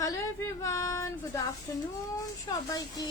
Hello everyone, good afternoon সবাইকে।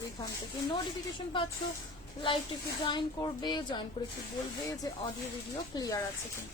যেখান থেকে নোটিফিকেশন পাচ্ছ লাইভটা একটু জয়েন করবে, জয়েন করে একটু বলবে যে অডিও ভিডিও ক্লিয়ার আছে কি।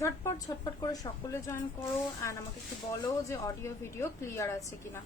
ঝটপট ঝটপট করে সকলে জয়েন করো অ্যান্ড আমাকে একটু বলো যে অডিও ভিডিও ক্লিয়ার আছে কিনা,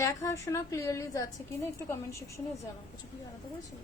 দেখাশোনা ক্লিয়ারলি যাচ্ছে কিনা একটু কমেন্ট সেকশনে জানাও। কিছু কি আলাদা করেছিস?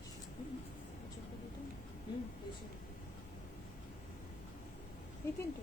এই তিনটে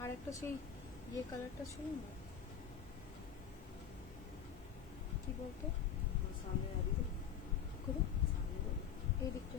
আর একটা সেই ইয়ে কালারটা ছিল না, কি বলতো এই দিকটা।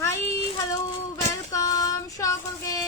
হাই হ্যালো ওয়েলকাম সকলকে,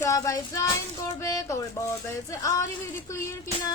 সবাই জয়েন করবে, করে বলবে যে অডিও ভিডিও ক্লিয়ার কিনা,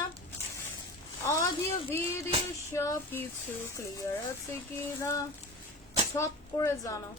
অডিও ভিডিও সব কিছু ক্লিয়ার আছে কিনা সব করে জানো।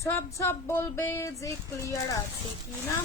ঝপ ঝপ বলবে যে ক্লিয়ার আছে কিনা,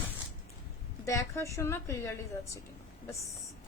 দেখাশোনা ক্লিয়ারলি যাচ্ছে কিনা, বাস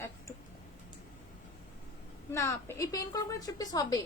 একটু। না এই পেন কলমকারী থ্রি পিস হবে,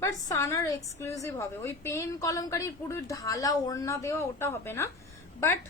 বাট সানার এক্সক্লুসিভ হবে। ওই পেন কলমকারীর পুরো ঢালা ওড়না দেওয়া ওটা হবে না, but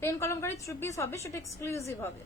pen Kalamkari three piece হবে, সেটা এক্সক্লুসিভ হবে।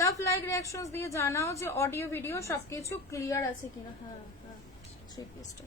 লাভ লাইক রিঅ্যাকশনস দিয়ে জানাও যে অডিও ভিডিও সবকিছু ক্লিয়ার আছে কিনা। হ্যাঁ হ্যাঁ, থ্রি পিসটা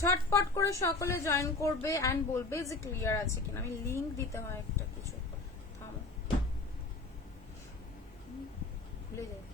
ঝটপট করে সকলে জয়েন করবে এন্ড বলবে যে ক্লিয়ার আছে কিনা। আমি লিংক দিতে হয় একটা কিছু, থামো ভুলে যাই।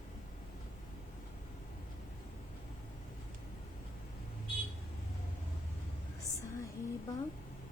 সাহিবা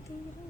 তেরা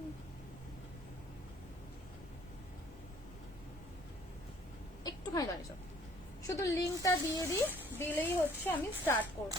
একটুখানি দাঁড়িয়ে শুধু লিংকটা দিয়ে দিই, দিলেই হচ্ছে আমি স্টার্ট করব।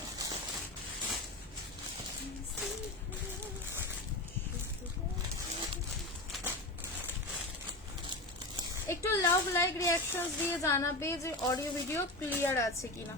একটু লাভ লাইক রিঅ্যাকশনস দিয়ে জানাবে যে অডিও ভিডিও ক্লিয়ার আছে কিনা।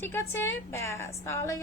ঠিক আছে, ব্যাস তাহলেই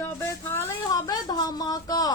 হবে ধামাকা,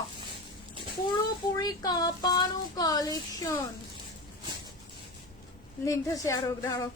পুরোপুরি কাঁপানো কালেকশন। লিংকটা শেয়ার হোক, দাঁড়াও।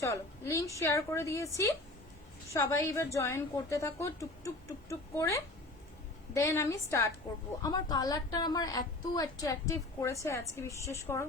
চলো লিংক শেয়ার করে দিয়েছি, সবাই এবার জয়েন করতে থাকো টুকটুক টুকটুক করে, দেন আমি স্টার্ট করব। আমার কালারটা আমার এত অ্যাট্রাকটিভ করেছে আজকে, বিশ্বাস করো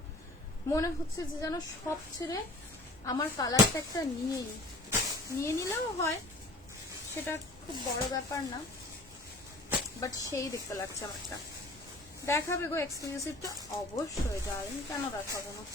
মনে হচ্ছে যে যেন সব ছেড়ে আমার কালারটা একটা নিয়ে নিলেও হয়, সেটা খুব বড় ব্যাপার না, বাট সেই দেখতে লাগছে আমারটা। দেখাবে গো এক্সক্লুসিভটা, অবশ্যই যাবেন, কেন দেখাবো না।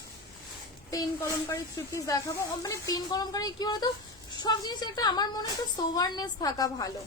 পেন কলমকারী থ্রি পিস দেখাবো, মানে পেন কলমকারী কি বলতো সব জিনিস একটা আমার মনে একটা সোভারনেস থাকা ভালো।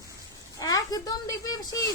একদম দেখবে সেই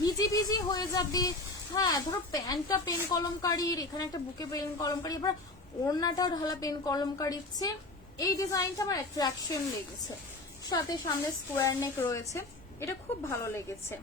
ভিজি ভিজি হয়ে যাবে। হ্যাঁ ধরো প্যান্টটা পেন কলমকারীর, এখানে একটা বুকে পেন কলমকারী, এবার ওড়নাটাও ঢালা পেন কলমকারীর, এই ডিজাইনটা আমার অ্যাট্রাকশন লেগেছে। সাথে সামনে স্কোয়ার নেক রয়েছে, এটা খুব ভালো লেগেছে।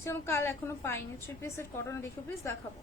সেরকম কাল এখনো পাইনি থ্রি পিসের, কটনে দেখো প্লিজ দেখাবো।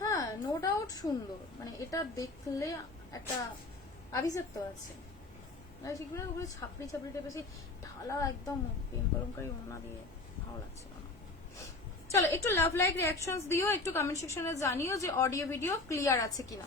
হ্যাঁ নো ডাউট সুন্দর, মানে এটা দেখলে একটা আভিজাত্য আছে। সেগুলো ওগুলো ছাপড়ি ছাপড়ি টাইপের সেই ঢালা একদম পেন কলমকারী ওড়না দিয়ে ভালো লাগছে না। চলো একটু লাভ লাইক রিঅ্যাকশনস দিও, একটু কমেন্ট সেকশনে জানিও যে অডিও ভিডিও ক্লিয়ার আছে কিনা।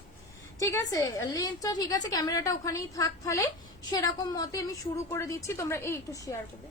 ঠিক আছে, লিঙ্কটা ঠিক আছে, ক্যামেরাটা ওখানেই থাক, তাহলে সেরকম মতে আমি শুরু করে দিচ্ছি। তোমরা এই একটু শেয়ার করবে,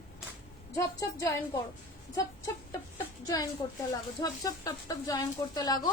ঝপঝপ জয়েন করো, ঝপঝপ টপ টপ জয়েন করতে লাগো, ঝপঝপ টপ টপ জয়েন করতে লাগো।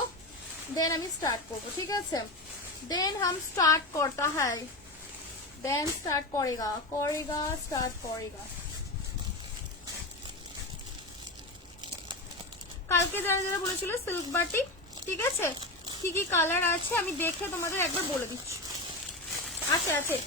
দেন আমি স্টার্ট করবো, ঠিক আছে। देन हम स्टार्ट करता है, देन स्टार्ट करेगा करेगा स्टार्ट करेगा। কালকে যারা যারা বলেছিল সিল্ক বাটিক, ঠিক আছে, কি কি কালার আছে আমি দেখে তোমাদের একবার বলে দিচ্ছি। আছে আছে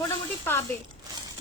মোটামুটি পাবে,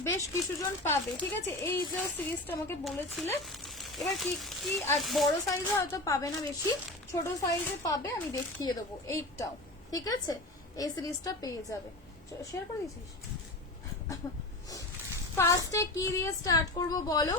বেশ কিছুজন পাবে, ঠিক আছে। এই যে সিরিজটা আমাকে বলেছিলে, এবার কি কি, আর বড় সাইজে হয়তো পাবে না, বেশি ছোট সাইজে পাবে, আমি দেখিয়ে দেবো এইটাও, ঠিক আছে। এই সিরিজটা পেয়ে যাবে, শেয়ার করে দিয়েছিস। ফার্স্টে কি দিয়ে স্টার্ট করব বলো,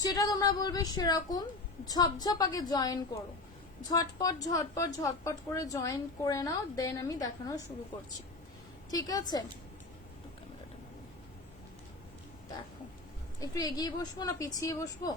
সেটা তোমরা বলবে সেরকম। ঝপঝপ আগে জয়েন করো, ঝটপট ঝটপট ঝটপট করে জয়েন করে নাও, দেন আমি দেখানো শুরু করছি, ঠিক আছে। দেখো একটু এগিয়ে বসবো না পিছিয়ে বসবো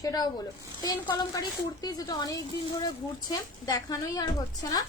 সেটাও বলো। পেন কলমকারী কুর্তি যেটা অনেক দিন ধরে ঘুরছে, দেখানোই আর হচ্ছে না,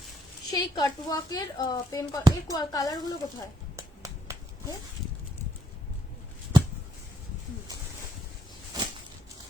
সেই কাটওয়ার্কের পেন, এই কালার গুলো কোথায়?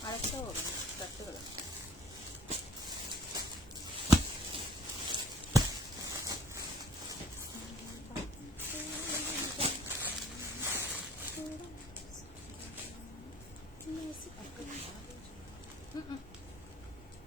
আরেকটা হবে চারটে বেলা।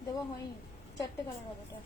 দেওয়া হয়নি, চারটে কালার হবে এটা।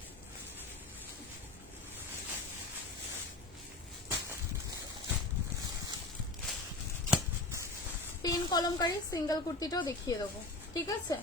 পেন কলমকারী সিঙ্গেল কুর্তিটাও দেখিয়ে দেবো, ঠিক আছে।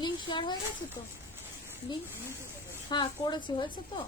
লিঙ্ক শেয়ার হয়ে গেছে তো? লিঙ্ক হ্যাঁ করেছি, হয়েছে তো,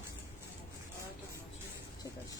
ঠিক আছে।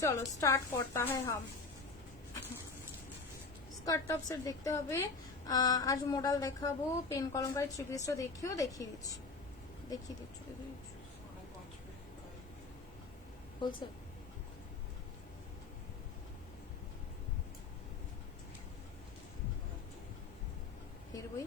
চলো স্টার্ট করতা है हम। স্কার্ট টপ সেট দেখতে হবে, আজ মডেল দেখাবো। পেন কলমকারী থ্রি পিসটা দেখিয়ে দিচ্ছি বলছে। फिर वही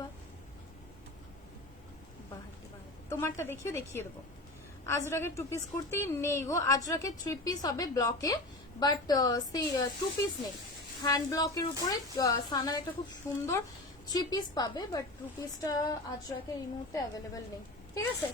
बात তোমারটা দেখিয়ে দেবো। আজরাকের টু পিস কুর্তি নেই গো, আজরাকের থ্রি পিস হবে ব্লকে, বাট টু পিস নেই। হ্যান্ড ব্লকের উপরে সানার একটা খুব সুন্দর থ্রি পিস পাবে, বাট টু পিসটা আজরাকের এই মুহূর্তে অ্যাভেলেবেল নেই, ঠিক আছে।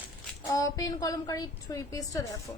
পেন কলমকারী থ্রি পিসটা দেখো,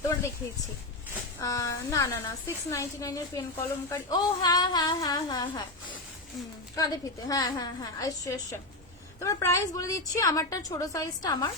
তোমার দেখিয়েছি। না না না 699 এর পেন কলমকারী, ও হ্যাঁ হ্যাঁ হ্যাঁ হ্যাঁ হ্যাঁ কাঁধে ফিতে, হ্যাঁ হ্যাঁ হ্যাঁ এসছে। তোমার প্রাইস বলে দিচ্ছি, আমারটা ছোট সাইজটা, আমার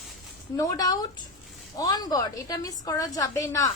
নো ডাউট অন গড এটা মিস করা যাবে না,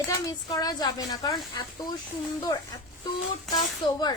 এটা মিস করা যাবে না, কারণ এত সুন্দর, এতটা সোভার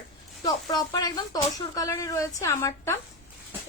প্রপার একদম তসর কালারে রয়েছে আমারটা।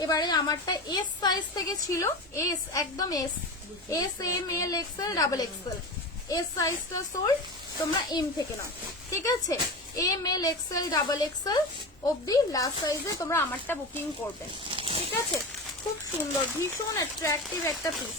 এবারে আমারটা এস সাইজ থেকে ছিল, এস একদম S, M L XL double XL, S সাইজটা সোল্ড, তোমরা এম থেকে নাও, ঠিক আছে। M L XL double XL অব্দি লাস্ট সাইজে তোমরা আমারটা বুকিং করবে, ঠিক আছে। খুব সুন্দর, ভীষণ অ্যাট্রাকটিভ একটা piece,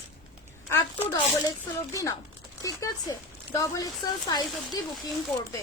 up to double XL অব্দি নাও, ঠিক আছে। ডবল এক্সেল সাইজ অব্দি বুকিং করবে।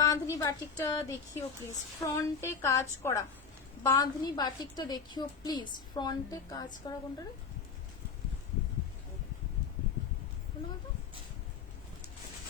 বাঁধনি বাটিকটা দেখিও প্লিজ, ফ্রন্টে কাজ করা বাঁধনি বাটিকটা দেখিও প্লিজ, ফ্রন্টে কাজ করা কোনটা রে,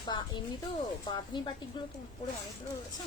বা এমনি তো বাঁধনি বাটিক গুলো তো উপরে অনেকগুলো রয়েছে।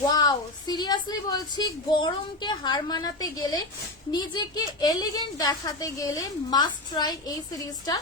ওয়াও, সিরিয়াসলি বলছি, গরমকে হার মানাতে গেলে, নিজেকে এলিগেন্ট দেখাতে গেলে মাস্ট ট্রাই এই সিরিজটা।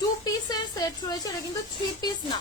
টু পিসের সেট রয়েছে, এটা কিন্তু থ্রি পিস না,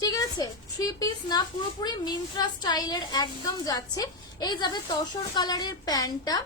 ঠিক আছে। থ্রি পিস না, পুরোপুরি মিন্ত্রা স্টাইলের একদম যাচ্ছে। এই যাবে তসর কালারের প্যান্টটা,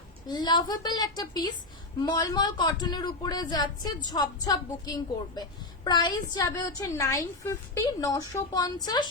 লাভেবল একটা পিস, মলমল কটনের উপরে যাচ্ছে, ঝপঝপ বুকিং করবে। প্রাইস যাবে হচ্ছে 950, 950।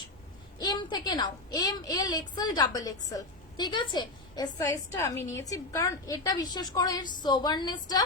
এম থেকে নাও, M L XL double XL, ঠিক আছে। এস সাইজটা আমি নিয়েছি, কারণ এটা বিশ্বাস করো এর সোভারনেসটা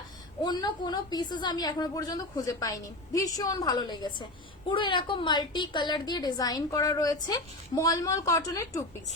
অন্য কোনো পিসেস আমি এখনো পর্যন্ত খুঁজে পাইনি, ভীষণ ভালো লেগেছে। পুরো এরকম মাল্টি কালার দিয়ে ডিজাইন করা রয়েছে, মলমল কটনের টু পিস,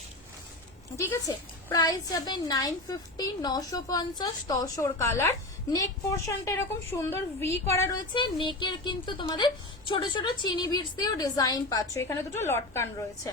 ঠিক আছে। প্রাইস যাবে 950, 950, তসর কালার। নেক পোর্শনটা এরকম সুন্দর ভি করা রয়েছে, নেকের কিন্তু তোমাদের ছোট ছোট চিনি বিটস দিয়েও ডিজাইন পাচ্ছ, এখানে দুটো লটকান রয়েছে,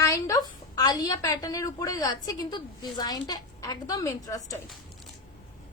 কাইন্ড অফ আলিয়া প্যাটার্নের উপরে যাচ্ছে, কিন্তু ডিজাইনটা একদম মিন্ত্রা স্টাইল।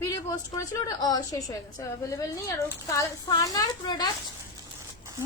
ভিডিও পোস্ট করেছিল, ওটা শেষ হয়ে গেছে, অ্যাভেলেবেল নেই। আর সানার প্রোডাক্ট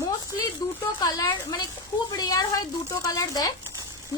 মোস্টলি দুটো কালার, মানে খুব রেয়ার হয় দুটো কালার দেয়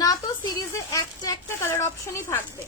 না, তো সিরিজে একটা একটা কালার অপশনই থাকবে।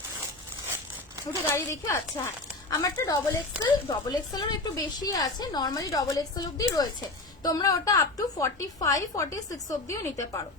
ওটা গাড়ি দেখে, আচ্ছা হ্যাঁ আমারটা ডবল এক্সেলেরও একটু বেশি আছে, নর্মালি ডবল এক্সেল অব্দি রয়েছে, তোমরা ওটা আপ টু 45-46 অব্দিও নিতে পারো,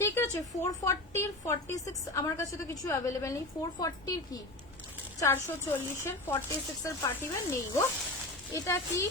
ঠিক আছে। 440 46 আমার কাছে তো কিছু অ্যাভেলেবেল নেই। 440 কি 440-এর 46 এর পার্টি ওয়্যার নেই গো। এটা কি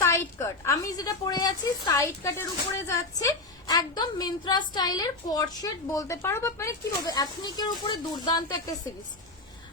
সাইড কাট, আমি যেটা পরে আছি সাইড কাটের উপরে যাচ্ছে, একদম মিন্ত্রা স্টাইলের কর্ডসেট বলতে পারো, বা মানে কি বলবো এথনিকের উপরে দুর্দান্ত একটা সিরিজ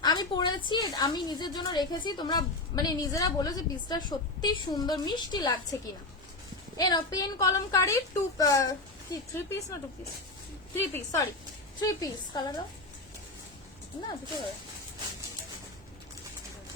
আমি পরেছি, আমি নিজের জন্য রেখেছি, তোমরা মানে নিজেরা বলো যে পিসটা সত্যি সুন্দর মিষ্টি লাগছে কিনা। এর পেন কলমকারী 3 পিস না 2 piece 3 piece, sorry 3 piece colour না, দুটো কালার,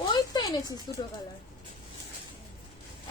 ওই তো এনেছিস দুটো কালার,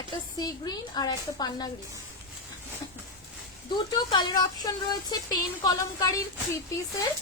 একটা সি গ্রিন আর একটা পান্না গ্রিন, দুটো কালার অপশন রয়েছে পেন কলমকারীর 3 পিসের।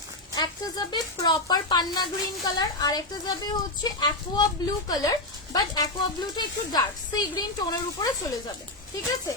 একটা যাবে প্রপার পান্না গ্রিন কালার, আর একটা যাবে হচ্ছে aqua blue colour, but aqua ব্লুটা একটু ডার্ক সি গ্রিন টোনের উপরে চলে যাবে, ঠিক আছে।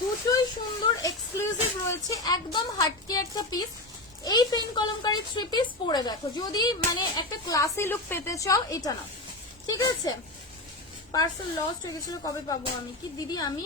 দুটোই সুন্দর এক্সক্লুসিভ রয়েছে, একদম হাটকে একটা পিস। এই পেন কলমকারী 3 পিস পরে দেখো, যদি মানে একটা ক্লাসি লুক পেতে চাও এটা না, ঠিক আছে। পার্সেল লস্ট হয়ে গেছিল, কবে পাবো আমি? কি দিদি আমি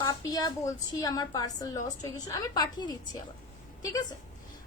পাপিয়া বলছি, আমার পার্সেল লস্ট হয়ে গেছিল, আমি পাঠিয়ে দিচ্ছি আবার, ঠিক আছে।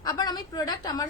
আবার আমি প্রোডাক্ট আমার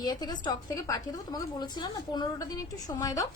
ইয়ে থেকে স্টক থেকে পাঠিয়ে দেবো, তোমাকে বলেছিলাম না 15টা দিন একটু সময় দাও,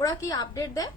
ওরা কি আপডেট দেয়,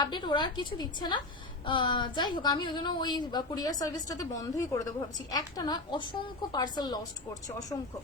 আপডেট ওরা আর কিছু দিচ্ছে না। যাই হোক আমি ওই জন্য ওই কুরিয়ার সার্ভিসটাতে বন্ধই করে দেবো ভাবছি, একটা নয় অসংখ্য পার্সেল লস্ট করছে, অসংখ্য।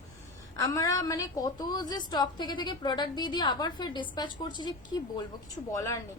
আমরা মানে কত যে স্টক থেকে থেকে প্রোডাক্ট দিয়ে দিয়ে আবার ফের ডিসপ্যাচ করছি, যে কি বলবো, কিছু বলার নেই।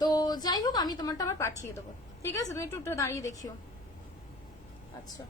তো যাই হোক আমি তোমারটা আবার পাঠিয়ে দেবো, ঠিক আছে। তুমি একটু দাঁড়িয়ে দেখিও, আচ্ছা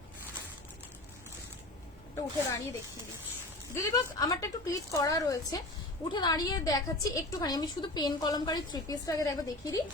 উঠে দাঁড়িয়ে দেখিয়ে দিচ্ছি, যদি বা আমারটা একটু ক্লিক করা রয়েছে, উঠে দাঁড়িয়ে দেখাচ্ছি একটুখানি। আমি শুধু পেন কলমকারী 3 পিসটাকে দেখো দেখিয়ে দিই,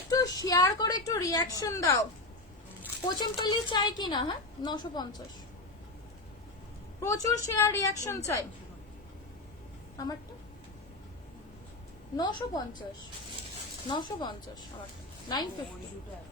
একটু শেয়ার করে একটু রিয়াকশন দাও। পোচমপল্লি চাই কিনা? হ্যাঁ 950, প্রচুর শেয়ার রিয়াকশন চাই। আমারটা 950 আমারটা 950।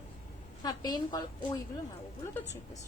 হ্যাঁ পেন কল ওইগুলো, হ্যাঁ ওগুলো তো 3 পিস,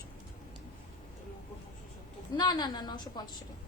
না না না 950 টাকা।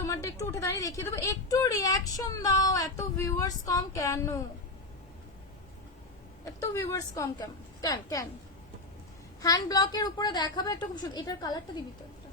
তোমারটা একটু উঠে দাঁড়িয়ে দেখিয়ে দেবো, একটু রিয়াকশন দাও। এত ভিউয়ার্স কম কেন, এত ভিউয়ার্স কম কেন কেন কেন? হ্যান্ড ব্লকের উপরে দেখাবে একটা খুব সুন্দর, এটার কালারটা দিবি তো একটা,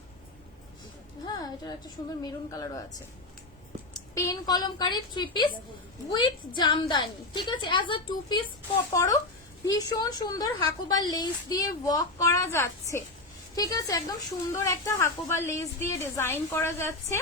হ্যাঁ এটার একটা সুন্দর মেরুন কালারও আছে। Pen Kalamkari 3 piece with Jamdani, ঠিক আছে। অ্যাজ আ 2 পিস পরো, ভীষণ সুন্দর হাকোবার লেস দিয়ে ওয়ার্ক করা যাচ্ছে, ঠিক আছে। একদম সুন্দর একটা হাকোবার লেস দিয়ে ডিজাইন করা যাচ্ছে।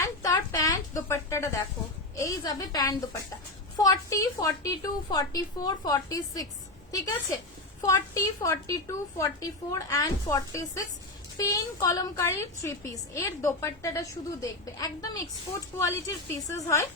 এন্ড তার প্যান্ট দোপাট্টাটা দেখো, এই যাবে প্যান্ট দোপাট্টা 40, 42, 44, 46, ঠিক আছে। 40, 42, 44 and 46 পেন কলমকারী 3 পিস। এর দোপাট্টাটা শুধু দেখবে, একদম এক্সপোর্ট কোয়ালিটির পিসেস হয়।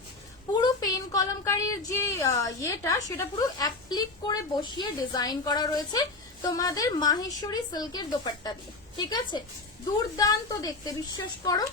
পুরো পেন কলমকারীর যে ইয়েটা সেটা পুরো অ্যাপ্লিক করে বসিয়ে ডিজাইন করা রয়েছে তোমাদের মাহেশ্বরী সিল্কের দোপাট্টা দিয়ে, ঠিক আছে। দুর্দান্ত দেখতে, বিশ্বাস করো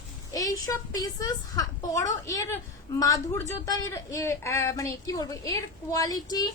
এইসব পিসেস পরো, এর মাধুর্যতা, এর মানে কি বলবো, এর কোয়ালিটি,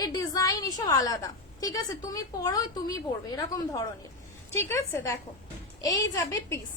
এর ডিজাইন এসব আলাদা, ঠিক আছে। তুমি পরো তুমি পরবে এরকম ধরনের, ঠিক আছে। দেখো এই যাবে পিস,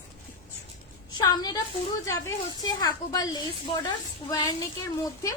সামনেটা পুরো যাবে হচ্ছে হাকোবা লেস বর্ডার স্কোয়ার নেকের মধ্যে,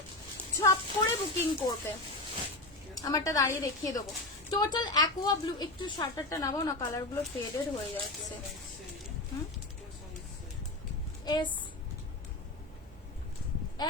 ঝপ করে বুকিং করবে। আমারটা দাঁড়িয়ে দেখিয়ে দেবো। টোটাল অ্যাকোয়া ব্লু, একটু শার্টারটা নামাও না, কালার গুলো ফেডেড হয়ে যাচ্ছে। এস,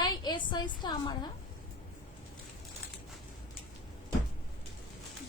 এই এস সাইজটা আমার, হ্যাঁ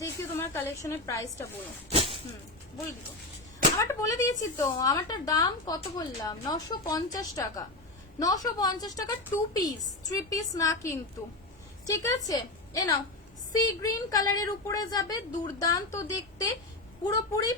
দেখিও তোমার কালেকশনের প্রাইসটা বলো। বলে দিব, আমারটা বলে দিয়েছি তো, আমারটার দাম কত বললাম, 950 টাকা। 950 টাকা 2 পিস, 3 পিস না কিন্তু, ঠিক আছে। এ নাও সি গ্রিন কালারের উপরে যাবে, দুর্দান্ত দেখতে, পুরোপুরি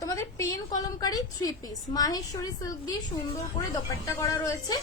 তোমাদের pen Kalamkari 3 piece, Maheshwari silk দিয়ে সুন্দর করে দোপাট্টা করা রয়েছে।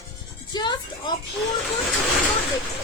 জাস্ট অপূর্ব সুন্দর দেখতে,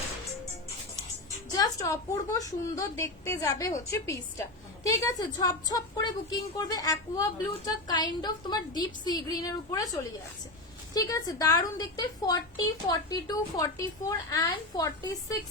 জাস্ট অপূর্ব সুন্দর দেখতে যাবে হচ্ছে পিসটা, ঠিক আছে, ঝপ ঝপ করে বুকিং করবে। অ্যাকোয়া ব্লুটা কাইন্ড অফ তোমার ডিপ সি গ্রিনের উপরে চলে যাচ্ছে, ঠিক আছে, দারুণ দেখতে। 40, 42, 44 and 46,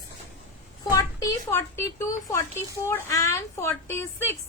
40, 42, 44 and 46,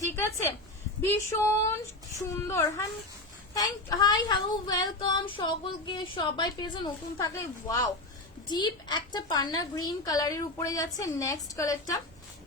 ঠিক আছে, ভীষণ সুন্দর। হাই হ্যালো ওয়েলকাম সকলকে, সবাই পেজে নতুন থাকলে ওয়াও, ডিপ একটা পান্না গ্রিন কালারের উপরে যাচ্ছে। নেক্সট কালারটা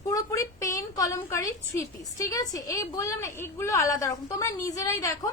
পুরোপুরি পেন কলমকারী 3 পিস, ঠিক আছে। এই বললাম না এগুলো আলাদা রকম, তোমরা নিজেরাই দেখো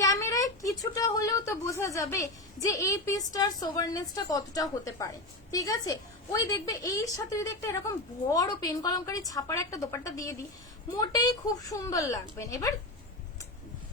ক্যামেরায় কিছুটা হলেও তো বোঝা যাবে যে এই পিসটার সোভারনেসটা কতটা হতে পারে, ঠিক আছে। ওই দেখবে এর সাথে যদি একটা এরকম বড় পেন কলমকারী ছাপার একটা দোপাট্টা দিয়ে দিই, মোটেই খুব সুন্দর লাগবে। এবার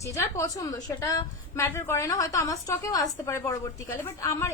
যে যার পছন্দ সেটা ম্যাটার করে না, হয়তো আমার স্টকেও আসতে পারে পরবর্তীকালে, বাট আমার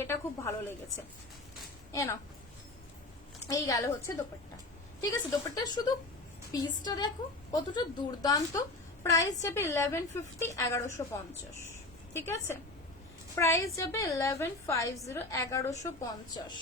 এটা খুব ভালো লেগেছে। এই গেল হচ্ছে দোপাট্টা, ঠিক আছে। দোপাট্টার শুধু পিসটা দেখো কতটা দুর্দান্ত। প্রাইস যাবে 1150, 1150, ঠিক আছে। প্রাইস যাবে 1150, 1150।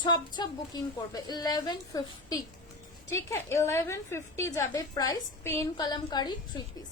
ঝপঝপ বুকিং করবে 1150, ঠিক আছে। 1150 যাবে price, pen Kalamkari 3 piece.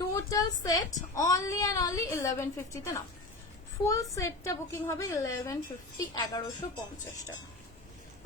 Total set only and only 1150 তে না, ফুল সেটটা বুকিং হবে 1150, 1150 টাকা।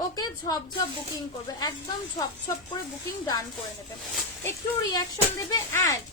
ওকে, ঝপঝপ বুকিং করবে, একদম ঝপঝপ করে বুকিং ডান করে নেবে, একটু রিয়াকশন দেবে। অ্যান্ড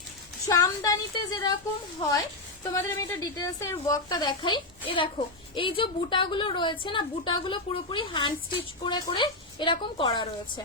জামদানিতে যেরকম হয়, তোমাদের আমি এটা ডিটেলস এর ওয়ার্কটা দেখাই। এ দেখো এই যে বুটাগুলো রয়েছে না, বুটাগুলো পুরোপুরি হ্যান্ড স্টিচ করে করে এরকম করা রয়েছে,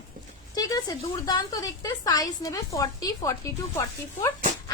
ঠিক আছে। দুর্দান্ত দেখতে। সাইজ নেবে 40, 42, 44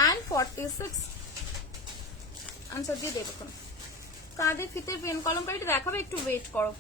and 46। আনসার দিয়ে দেবো। কাঁধে ফিতে পেন কলমকারীটা দেখাবে, একটু ওয়েট করো।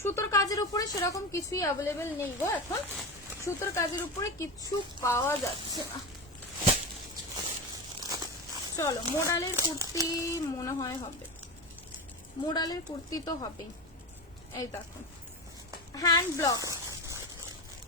সুতোর কাজের উপরে সেরকম কিছুই অ্যাভেলেবেল নেই গো এখন, সুতোর কাজের উপরে কিছু পাওয়া যাচ্ছে না। চলো, মোডালের কুর্তি মনে হয় হবে, মোডালের কুর্তি তো হবেই। এই দেখো হ্যান্ড ব্লক,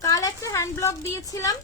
কাল একটা হ্যান্ড ব্লক দিয়েছিলাম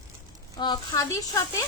খাদির সাথে,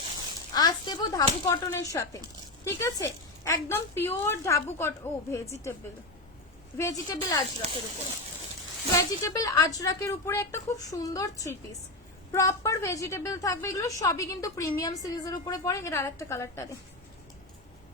আজ দেবো ধাবু কটনের সাথে, ঠিক আছে। একদম পিওর ধাবু কটন। ও ভেজিটেবল আজরাকের উপরে, ভেজিটেবল আজরাকের উপরে একটা খুব সুন্দর 3 পিস, প্রপার ভেজিটেবল থাকবে। এগুলো সবই কিন্তু প্রিমিয়াম সিরিজের উপরে পড়ে। এর আরেকটা কালারটা দে,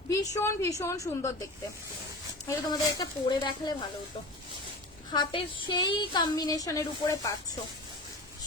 ভীষণ ভীষণ সুন্দর দেখতে। এটা তোমাদের একটা পরে দেখালে ভালো হতো। হাতের সেই কম্বিনেশনের উপরে পাচ্ছ,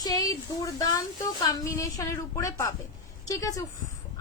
সেই দুর্দান্ত কম্বিনেশনের উপরে পাবে, ঠিক আছে।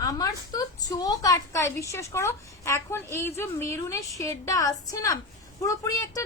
আমার তো চোখ আটকায়, বিশ্বাস করো। এখন এই যে মেরুনের শেডটা আসছে না, পুরোপুরি একটা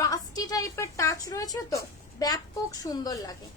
রাস্টি টাইপের টাচ রয়েছে, তো ব্যাপক সুন্দর লাগে।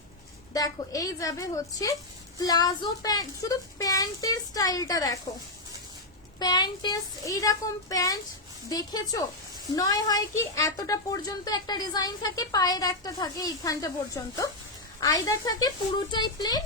দেখো এই যাবে হচ্ছে প্লাজো প্যান্ট, শুধু প্যান্টের স্টাইলটা দেখো, প্যান্টের এইরকম প্যান্ট দেখেছো? নয় হয় কি এতটা পর্যন্ত একটা ডিজাইন থাকে, পায়ের একটা থাকে এইখানটা পর্যন্ত, আইদার থাকে পুরোটাই প্লেন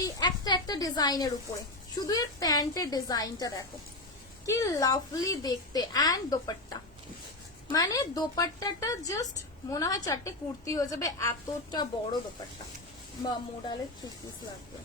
এই একটা একটা ডিজাইনের উপরে। শুধু এর প্যান্টের ডিজাইনটা দেখো কি লাভলি দেখতে। অ্যান্ড দোপাট্টা, মানে দোপাট্টাটা জাস্ট মনে হয় 4টে কুর্তি হয়ে যাবে, এতটা বড় দোপাট্টা। মোডালের 3 পিস লাগবে।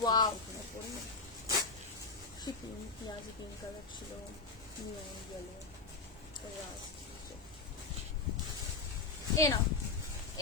ওয়াও, পেঁয়াজি পিঙ্ক কালার ছিল, নিয়ন গেলো।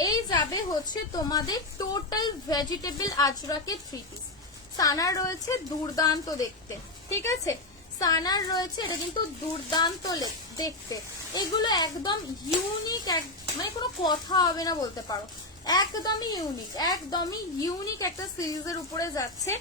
এই যাবে হচ্ছে তোমাদের টোটাল ভেজিটেবল আজরাকে 3 পিস। সানার রয়েছে দুর্দান্ত দেখতে, ঠিক আছে। সানার রয়েছে, এটা কিন্তু দুর্দান্ত দেখতে। এগুলো একদম ইউনিক, মানে কোনো কথা হবে না বলতে পারো, একদমই ইউনিক, একদমই ইউনিক একটা সিরিজের উপরে যাচ্ছে।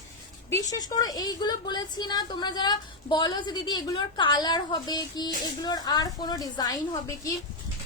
বিশেষ করে এইগুলো বলেছি না, তোমরা যারা বলো যে দিদি এগুলোর কালার হবে কি, এগুলোর আর কোনো ডিজাইন হবে কি,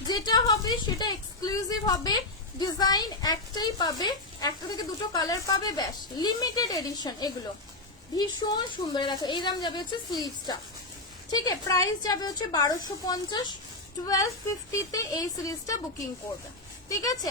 যেটা হবে সেটা এক্সক্লুসিভ হবে। ডিজাইন একটাই পাবে, একটা থেকে দুটো কালার পাবে, ব্যাস। লিমিটেড এডিশন এগুলো, ভীষণ সুন্দর। দেখো এই দাম যাবে হচ্ছে স্লিভসটা, ঠিক আছে। প্রাইস যাবে হচ্ছে 1250, 1250 তে এই সিরিজটা বুকিং করবে, ঠিক আছে।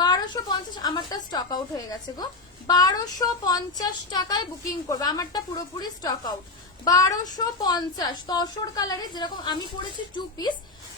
1250, আমারটা স্টক আউট হয়ে গেছে গো। 1250 টাকায় বুকিং করবে, আমারটা পুরোপুরি স্টক আউট। 1250 তসর কালারে, যেরকম আমি পরেছি 2 পিস,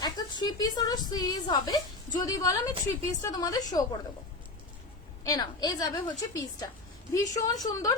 একটা 3 পিসেরও সিরিজ হবে। যদি বলো আমি 3 পিসটা তোমাদের শো করে দেবো। এ নাও, এই যাবে হচ্ছে পিসটা, ভীষণ সুন্দর।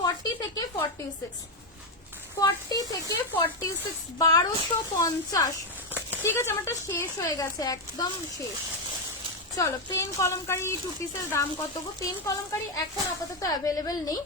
40 থেকে 46, 40 থেকে 46, 1250, ঠিক আছে। আমারটা শেষ হয়ে গেছে, একদম শেষ। চলো পেন কলমকারি 2 পিসের দাম কত গো? পেন কলমকারি এখন আপাতত অ্যাভেলেবেল নেই,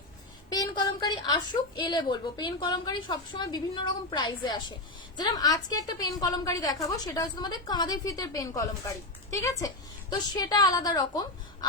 পেন কলমকারি আসুক এলে বলবো। পেন কলমকারি সবসময় বিভিন্ন রকম প্রাইসে আসে, যেরকম আজকে একটা পেন কলমকারি দেখাবো, সেটা হচ্ছে তোমাদের কাঁধে ফিতের পেন কলমকারি, ঠিক আছে? তো সেটা আলাদা রকম,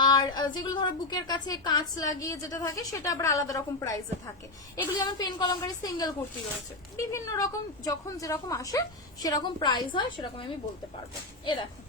আর যেগুলো ধরো বুকের কাছে কাঁচ লাগিয়ে যেটা থাকে সেটা আবার আলাদা রকম প্রাইসে থাকে। এগুলো যেমন পেন কলমকারি সিঙ্গেল কুর্তি রয়েছে, বিভিন্ন রকম যখন যেরকম আসে সেরকম প্রাইস হয়, সেরকম আমি বলতে পারবো। এ দেখো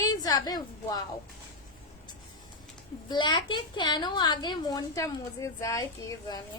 এই যাবে, ওয়াও ব্ল্যাকে কেন আগে মনটা মজে যায় কে জানে।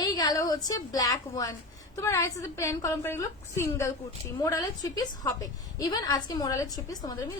এই গেল হচ্ছে ব্ল্যাক ওয়ান। তোমার রাইট সাইডে পেন কলমকারি গুলো সিঙ্গেল কুর্তি, মোরালের 3 পিস হবে। ইভেন আজকে মোরালের 3 পিস তোমাদের আমি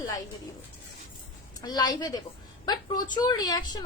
লাইভে দেবো, বাট প্রচুর রিয়াকশন।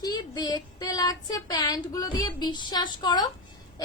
কি দেখতে লাগছে প্যান্ট গুলো দিয়ে, বিশ্বাস করো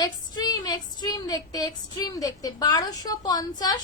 এক্সট্রিম এক্সট্রিম দেখতে, এক্সট্রিম দেখতে। 1250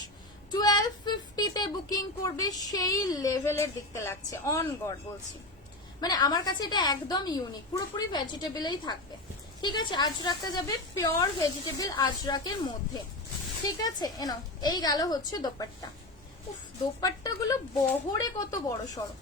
1250 তে বুকিং করবে, সেই লেভেলের দেখতে লাগছে, অন গড বলছি। মানে আমার কাছে এটা একদম ইউনিক, পুরোপুরি ভেজিটেবলেই থাকবে, ঠিক আছে? আজরাকটা যাবে পিওর ভেজিটেবল আজরাকের মধ্যে, ঠিক আছে? এনো এই গেল হচ্ছে দোপাট্টা। উফ, দোপাট্টা গুলো বহরে কত বড় সড়ো,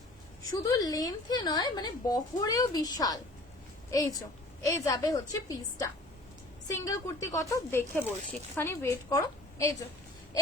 শুধু লেন্থে নয় মানে বহরেও বিশাল। এই যে এই যাবে হচ্ছে পিসটা। সিঙ্গেল কুর্তি কত দেখে বলছি, একটুখানি ওয়েট করো। এই যে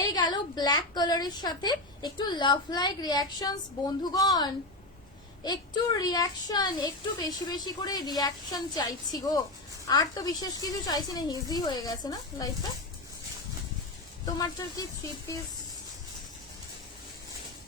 এই গেল ব্ল্যাক কালারের সাথে। একটু লাভ লাইক রিয়াকশনস বন্ধুগণ, একটু রিয়াকশন, একটু বেশি বেশি করে রিয়াকশন চাইছি গো। আর তো বিশেষ কিছু চাইছি না, হিজি হয়ে গেছে না লাইফে। তোমারটা কি 3 পিস?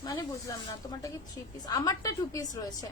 মানে বুঝলাম না, তোমারটা কি 3 পিস? আমারটা 2 পিস রয়েছে,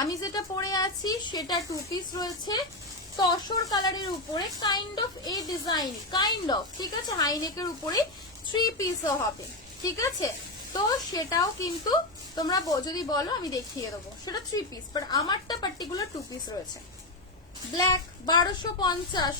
আমি যেটা পরে আছি সেটা 2 পিস রয়েছে, তসর কালারের উপরে kind of A design, kind of, ঠিক আছে? হাইনেকের উপরে 3 পিসও হবে, ঠিক আছে? তো সেটাও কিন্তু তোমরা যদি বলো আমি দেখিয়ে দেবো, সেটা 3 পিস, বাট আমারটা পার্টিকুলার 2 পিস রয়েছে। ব্ল্যাক 1250,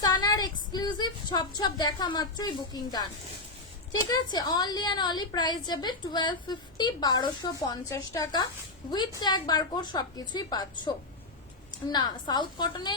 সানার এক্সক্লুসিভ, ঝপঝপ দেখা মাত্রই বুকিং ডান, ঠিক আছে? অনলি অ্যান্ড অনলি প্রাইস যাবে 1250, 1250 টাকা, উইথ ট্যাগ বারকোড সবকিছুই পাচ্ছ। না সাউথ কটন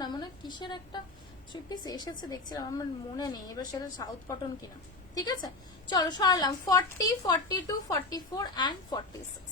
না, মানে কিসের একটা 3 পিস এসেছে দেখছিলাম, আমার মনে নেই এবার সেটা সাউথ কটন কিনা, ঠিক আছে? চলো সরলাম 40, 42, 44 and 46,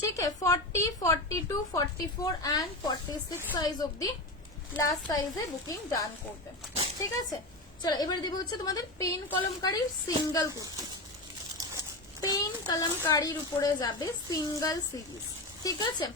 ঠিক আছে? 40, 42, 44 and 46 সাইজ অবধি লাস্ট সাইজে বুকিং ডান করবে, ঠিক আছে? চলো এবারে দিব হচ্ছে তোমাদের পেন কলমকারীর সিঙ্গেল কুর্তি। পেন কলমকারীর উপরে যাবে সিঙ্গেল সিরিজ, ঠিক আছে?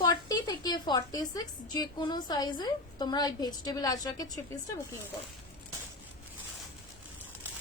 40 থেকে 46 যে কোনো সাইজে তোমরা এই ভেজিটেবল আজরাকের 3 পিসটা বুকিং করো।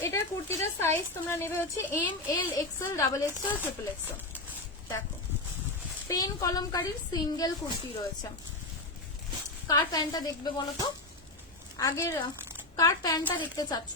এটার কুর্তিটার সাইজ তোমরা নেবে হচ্ছে M, L, XL, double XL, triple XL. দেখো পেন কলমকারীর সিঙ্গেল কুর্তি রয়েছে। কার প্যান্টটা দেখবে বলো তো? আগের কার প্যান্টটা দেখতে চাচ্ছ?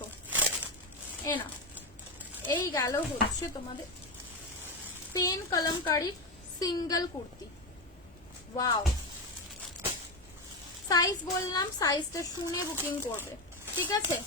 এ না, এই গেল হচ্ছে তোমাদের pen Kalamkari single kurti. Wow, size বললাম, সাইজটা শুনে বুকিং করবে, ঠিক আছে?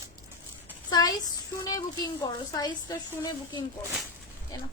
সাইজ শুনে বুকিং করো, সাইজটা শুনে বুকিং করো। কেন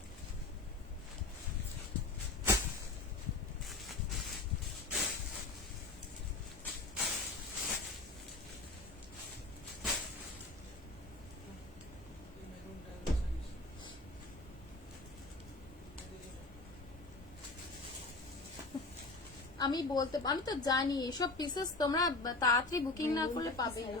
আমি বলতে, আমি তো জানি এসব পিসেস তোমরা তাড়াতাড়ি বুকিং না করলে পাবে না।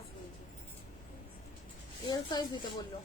এল সাইজ দিতে বললো।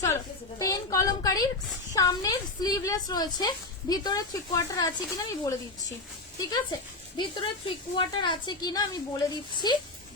চলো পেন কলমকারীর সামনের স্লিভলেস রয়েছে, ভিতরে 3/4 আছে কিনা আমি বলে দিচ্ছি, ঠিক আছে? ভিতরে 3/4 আছে কিনা আমি বলে দিচ্ছি,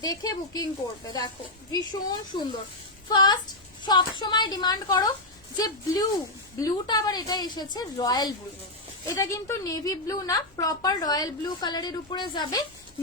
দেখে বুকিং করবে। দেখো ভীষণ সুন্দর। ফার্স্ট সব সময় ডিমান্ড করো যে ব্লুটা, আবার এটা এসেছে রয়্যাল ব্লু, এটা কিন্তু নেভি ব্লু না, প্রপার রয়্যাল ব্লু কালারের উপরে যাবে।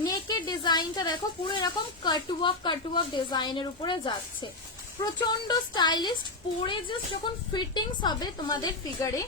নেকের ডিজাইনটা দেখো পুরো এরকম কাটওয়ার্ক ডিজাইনের উপরে যাচ্ছে, প্রচন্ড স্টাইলিস্ট। পরে জাস্ট যখন ফিটিংস হবে তোমাদের ফিগারে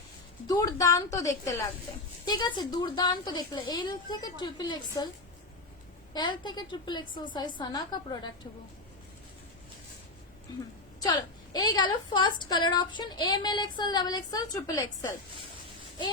দুর্দান্ত দেখতে লাগবে, ঠিক আছে? দুর্দান্ত দেখলে। এল থেকে ট্রিপল এক্সেল, এল থেকে ট্রিপল এক্সেল সাইজ সানা কা প্রোডাক্ট হবো। চলো এই গেল first colour option, M, L, XL, double XL, triple XL.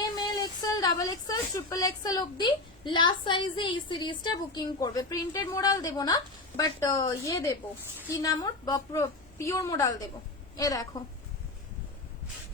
M, L, XL, double XL, triple XL অব্দি লাস্ট সাইজে এই সিরিজটা বুকিং করবে। প্রিন্টেড মডেল দেবো না, বাট ইয়ে দেবো, কি নাম ওর, পিওর মডেল দেবো। এ দেখো,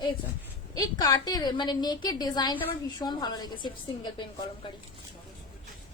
এই যে এই কাটের মানে নেকের ডিজাইনটা আমার ভীষণ ভালো লেগেছে। সিঙ্গেল পেন কলমকারি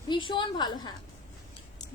ভীষণ ভালো। হ্যাঁ,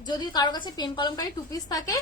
যদি কারো কাছে পেন কলমকারি 2 পিস থাকে,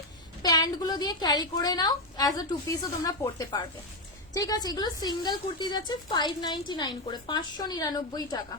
প্যান্ট গুলো দিয়ে ক্যারি করে নাও, অ্যাজ এ 2 পিসও তোমরা পরতে পারবে। ঠিক আছে, এগুলো সিঙ্গেল কুর্তি যাচ্ছে 599 করে, 599 টাকা।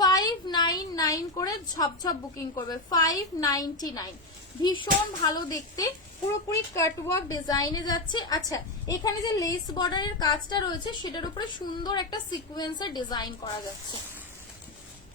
599 করে ঝপঝপ বুকিং করবে, 599। ভীষণ ভালো দেখতে, পুরোপুরি কাটওয়ার্ক ডিজাইনে যাচ্ছে। আচ্ছা, এখানে যে লেস বর্ডারের কাজটা রয়েছে সেটার উপরে সুন্দর একটা সিকোয়েন্সের ডিজাইন করা যাচ্ছে।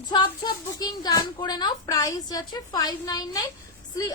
ঝপঝপ বুকিং ডান করে নাও। প্রাইস যাচ্ছে 599।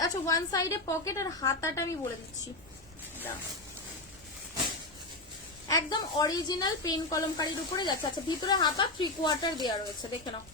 আচ্ছা, ওয়ান সাইডে পকেট আর হাতাটা আমি বলে দিচ্ছি, একদম অরিজিনাল পেন কলমকারির উপরে যাচ্ছে। আচ্ছা, ভিতরে হাতা 3/4 দেওয়া রয়েছে, দেখে নাও।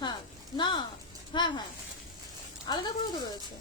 হ্যাঁ, না, হ্যাঁ হ্যাঁ, আলাদা করে তো রয়েছে।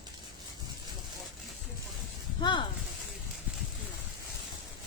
হ্যাঁ,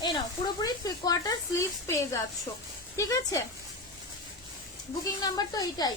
এই নাও, পুরোপুরি 3/4 স্লিভস পেয়ে যাচ্ছ। ঠিক আছে, বুকিং নাম্বার তো এইটাই,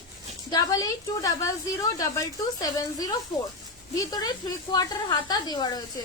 8820022704। ভিতরে 3/4 হাতা দেওয়া রয়েছে,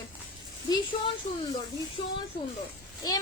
ভীষণ সুন্দর, ভীষণ সুন্দর।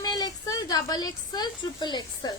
ML XL, double XL, triple XL,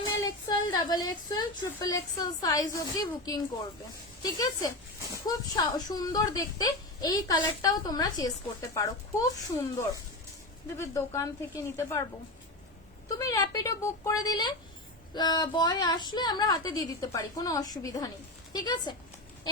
ML XL, double XL, triple XL size অবধি বুকিং করবে। ঠিক আছে, খুব সুন্দর দেখতে। এই কালারটাও তোমরা চেস করতে পারো, খুব সুন্দর। দেবের দোকান থেকে নিতে পারবো, তুমি র্যাপিডো বুক করে দিলে বয় আসলে আমরা হাতে দিয়ে দিতে পারি, কোনো অসুবিধা নেই। ঠিক আছে,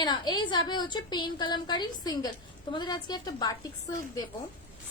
না, এই যাবে হচ্ছে পেন কলমকারীর সিঙ্গেল। তোমাদের আজকে একটা বাটিক সিল্ক দেবো,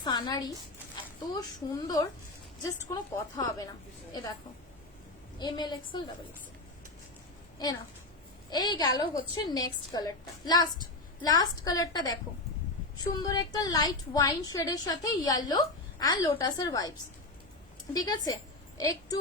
সানারি, এত সুন্দর, জাস্ট কোনো কথা হবে না। এ দেখো, ML XL, ডাবল XL। না, এই গেল হচ্ছে নেক্সট কালারটা, লাস্ট কালারটা দেখো, সুন্দর একটা লাইট ওয়াইন শেডের সাথে ইয়েলো অ্যান্ড লোটাসের ভাইবস। ঠিক আছে, একটু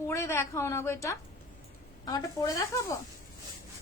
পরে দেখাও না গো, এটা আমারটা পরে দেখাবো।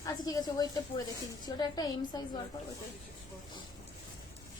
আচ্ছা ঠিক আছে, ওইটা পরে দেখিয়ে দিচ্ছি। ওটা একটা এম সাইজ দরকার, ওইটাই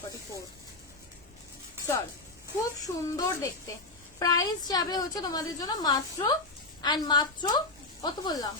44। চল, খুব সুন্দর দেখতে। প্রাইস যাবে হচ্ছে তোমাদের জন্য মাত্র কত বললাম,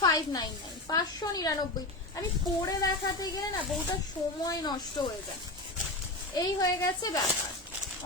599, 599। আমি পরে দেখাতে গেলে না বহুটা সময় নষ্ট হয়ে যায়, এই হয়ে গেছে ব্যাপার,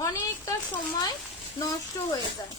অনেকটা সময় নষ্ট হয়ে যায়।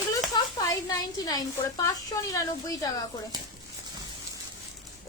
এগুলো সব 599 করে, 599 টাকা করে।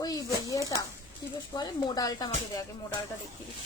ওই ইয়েটা কি বেশ বলে, মোডালটা আমাকে দে, আগে মোডালটা দেখিয়ে দিই।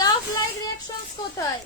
লাভ লাইক রিঅ্যাকশনস কোথায়?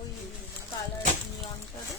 ওই কালার নিয়নটা দে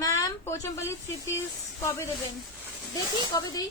ম্যাম। পোচম্পলি 3 পিস কবে দেবেন? দেখি কবে দেই।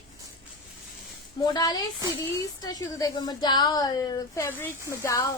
মোডালের সিরিজটা শুধু দেখবে, মোডাল ফেভারিট, মোডাল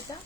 এটা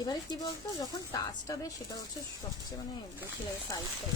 এবারে কি বলতো, যখন টাচটা দেয় সেটা হচ্ছে সবচেয়ে মানে বেশি লাগে, সাইজটা।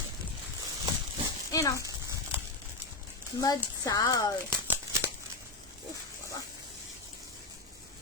এ নাও মজাল।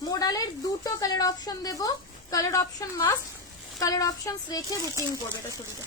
মোডালের দুটো কালার অপশন দেব, colour option must, colour option রেখে বুকিং করবে, এটা সুবিধা।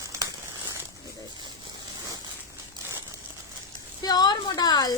পিওর মোডাল,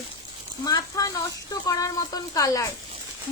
মাথা নষ্ট করার মতন কালার,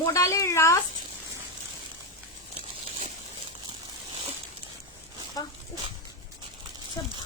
মোডালের রাস্ট।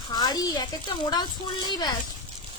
ভারী, এক একটা মোডাল ছুঁড়লেই ব্যাস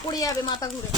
পড়ে যাবে, মাথা ঘুরে।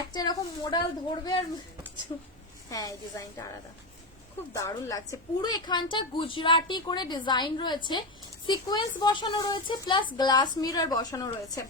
একটা এরকম মোডাল ধরবে আর হ্যাঁ, এই ডিজাইনটা আলাদা, খুব দারুণ লাগছে। পুরো এখানটা গুজরাটি করে ডিজাইন রয়েছে, সিকোয়েন্স বসানো রয়েছে, প্লাস গ্লাস মিরর বসানো রয়েছে,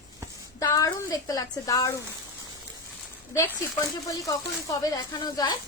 দারুণ দেখতে লাগছে, দারুণ। দেখছি পঞ্চপল্লী কখন কবে দেখানো যায়,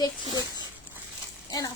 দেখছি। এনা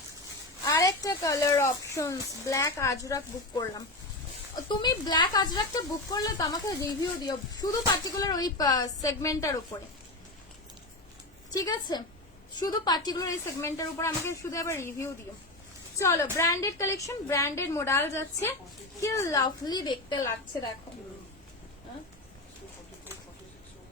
আরেকটা কালার অপশনস, ব্ল্যাক আজরাক বুক করলাম। তুমি ব্ল্যাক আজরাকটা বুক করলে তো আমাকে রিভিউ দিও, শুধু পার্টিকুলার ওই সেগমেন্টটার উপরে। ঠিক আছে, শুধু পার্টিকুলার এই সেগমেন্টের উপর আমাকে শুধু আবার রিভিউ দিও। চলো, ব্র্যান্ডেড কালেকশন, ব্র্যান্ডেড মডেল যাচ্ছে, কি লাভলি দেখতে লাগছে দেখো।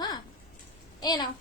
হ্যাঁ, এ নাও,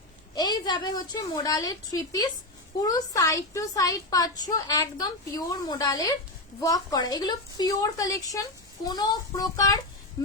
এই যাবে হচ্ছে মোডালের 3 পিস, পুরো সাইড টু সাইড পাচ্ছ একদম পিওর মোডালের ওয়ার্ক করা, এগুলো পিওর কালেকশন, কোনো প্রকার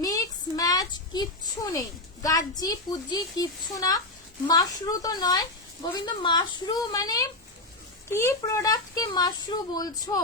মিক্স ম্যাচ কিচ্ছু নেই, গাজ্জি পুজ্জি কিচ্ছু না। মাশরু তো নয় গোবিন্দ, মাশরু মানে কি প্রোডাক্টকে মাশরু বলছো,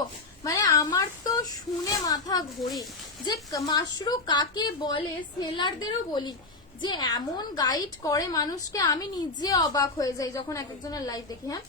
মানে আমার তো শুনে মাথা ঘোরে যে মাশরু কাকে বলে। সেলারদেরও বলি যে এমন গাইড করে মানুষকে, আমি নিজে অবাক হয়ে যাই যখন এক একজনের লাইভ দেখি। হ্যাঁ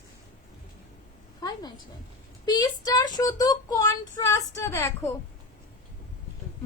599 পিসটার শুধু কন্ট্রাস্টটা দেখো,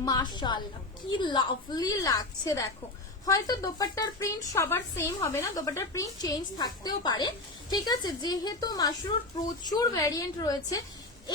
মাশাআল্লাহ কি লাভলি লাগছে দেখো। হয়তো দোপাট্টার প্রিন্ট সবার সেম হবে না, দোপাট্টার প্রিন্ট চেঞ্জ থাকতেও পারে, ঠিক আছে। যেহেতু মাশরুর প্রচুর ভ্যারিয়েন্ট রয়েছে,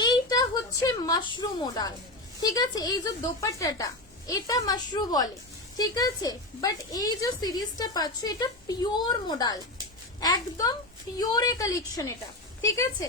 এইটা হচ্ছে মাশরু মডেল, ঠিক আছে। এই যে দোপাট্টাটা এটা মাশরু বলে, ঠিক আছে, বাট এই যে সিরিজটা পাচ্ছ এটা পিওর মডেল, একদম পিওর কালেকশন এটা, ঠিক আছে।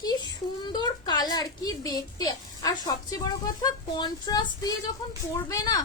কি সুন্দর কালার, কি দেখতে, আর সবচেয়ে বড় কথা কন্ট্রাস্ট দিয়ে যখন পরবে না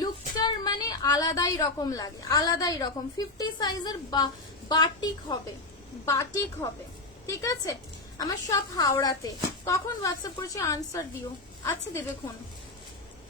লুকটার মানে আলাদাই রকম লাগে, আলাদাই রকম। 50 সাইজের বাটিক হবে, বাটিক হবে, ঠিক আছে। আমার সব হাওড়াতে, কখন হোয়াটসঅ্যাপ করেছি আনসার দিও। আচ্ছা দেবে কোন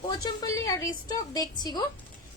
পোচমপল্লি আর রিস্টক দেখছি গো।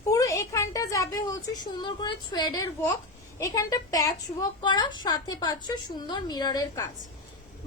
পুরো এখানটা যাবে হচ্ছে সুন্দর করে থ্রেডের ওয়ার্ক, এখানটা প্যাচ ওয়ার্ক করা, সাথে পাচ্ছ সুন্দর মিররের কাজ,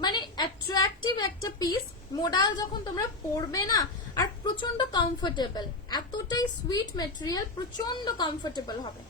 মানে অ্যাট্রাকটিভ একটা পিস। মডেল যখন তোমরা পরবে না, আর প্রচন্ড কমফোর্টেবল, এতটাই সুইট ম্যাটেরিয়াল, প্রচন্ড কমফোর্টেবল হবে,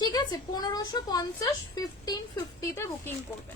ঠিক আছে। 1550 1550 তে বুকিং করবে।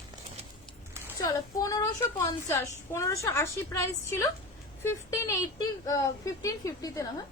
চলো 1550, 1580 প্রাইস ছিল, 1580 1550 তে না। হ্যাঁ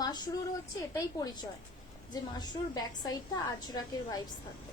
মাশরুর হচ্ছে এটাই পরিচয় যে মাশরুর ব্যাক সাইডটা আজরাকের ভাইবস থাকবে,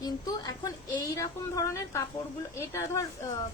কিন্তু এখন এই রকম ধরনের কাপড়গুলো, এটা ধর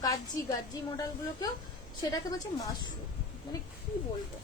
গাজ্জি গাজ্জি মডেল গুলোকেও সেটাকে বলছে মাশরু, মানে কি বলবো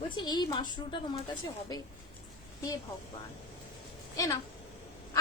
বলছি এই মাশরুটা তোমার কাছে হবে, হে ভগবান। এ না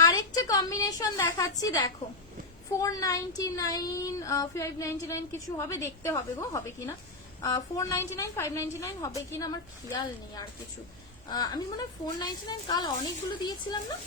আরেকটা কম্বিনেশন দেখাচ্ছি দেখো, 499 599 কিছু হবে, দেখতে হবে গো হবে কিনা, 499 599 হবে কিনা আমার খেয়াল নেই। আর কিছু আমি মনে হয় 499 কাল অনেকগুলো দিয়েছিলাম না।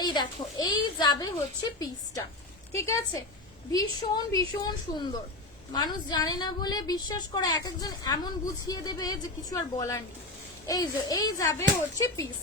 এই দেখো এই যাবে হচ্ছে পিসটা, ঠিক আছে। ভীষণ ভীষণ সুন্দর, মানুষ জানে না বলে বিশ্বাস করে এক একজন এমন বুঝিয়ে দেবে যে কিছু আর বলার নেই। এই যে এই যাবে হচ্ছে পিস,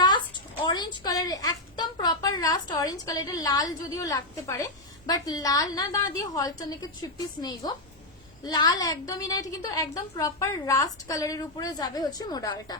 রাস্ট অরেঞ্জ কালারের, একদম প্রপার রাস্ট অরেঞ্জ কালারের, লাল যদিও লাগতে পারে বাট লাল না, দা দিয়ে হলটা নাকি 3 পিস নেই গো, লাল একদমই না, এটা কিন্তু একদম প্রপার রাস্ট কালারের উপরে যাবে হচ্ছে মডেলটা।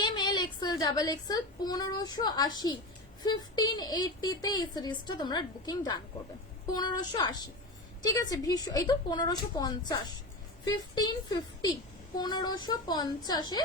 M L XL double XL 1580 1580 তে এই সিরিজটা তোমরা বুকিং ডান করবে, 1580, ঠিক আছে। এই তো 1550 1550 1550 এ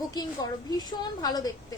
বুকিং করো, ভীষণ ভালো দেখতে।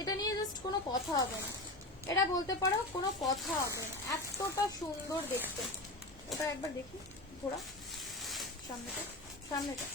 এটা নিয়ে জাস্ট কোনো কথা হবে না, এটা বলতে পারো কোনো কথা হবে না, এতটা সুন্দর দেখতে। ওটা একবার দেখি ঘোরা, সামনেটা সামনেটা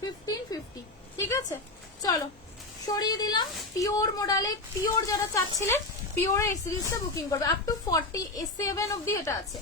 1550, ঠিক আছে। চলো সরিয়ে দিলাম, পিওর মডেলে, পিওর যারা চাচ্ছিলেন পিওর এই সিরিজটা বুকিং করবে, আপ টু 47 অবধি এটা আছে,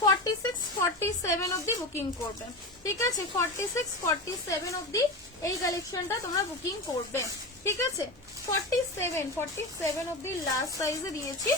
46 47 অবধি বুকিং করবে, ঠিক আছে। 46 47 অবধি এই কালেকশনটা তোমরা বুকিং করবে, ঠিক আছে। 47 অবধি লাস্ট সাইজে দিয়েছি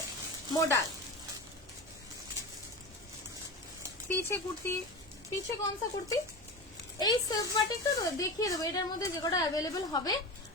মডেল। পিছে কুর্তি, পিছে কোন সা কুর্তি, এই সিল্ক বাটিকটা তো দেখিয়ে দেবো, এটার মধ্যে যে কটা অ্যাভেলেবেল হবে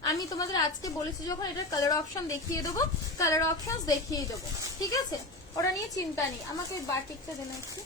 আমি তোমাদের আজকে বলেছি যখন, এটার কালার অপশন দেখিয়ে দেবো, কালার অপশন দেখিয়ে দেবো, ঠিক আছে। ওটা নিয়ে চিন্তা নেই। আমাকে বাটিকটা দেনা একটু,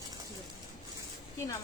কি নাম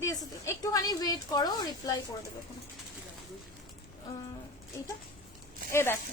দিয়েছে, একটুখানি ওয়েট করো, রিপ্লাই করে দেবো এখন। এইটা এ দেখো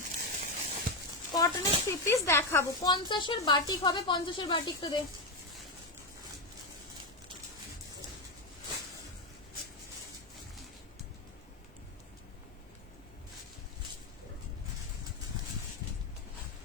কটনের 3 পিস দেখাবো, 50-এর বাটিক হবে, 50-এর বাটিকটা দে।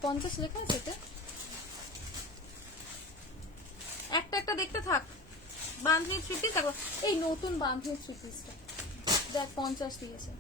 পঞ্চাশ লেখা আছে এতে, একটা একটা দেখতে থাক। বাঁধনি 3 পিস দেখো, এই নতুন বাঁধনি 3 পিসটা দেখ 50 দিয়েছে।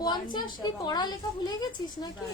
50 কি পড়া লেখা ভুলে গেছিস নাকি?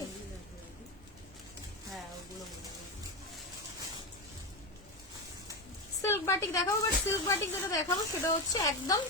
সিল্ক বাটিক দেখাবো, বাট সিল্ক বাটিক যেটা দেখাবো সেটা হচ্ছে একদম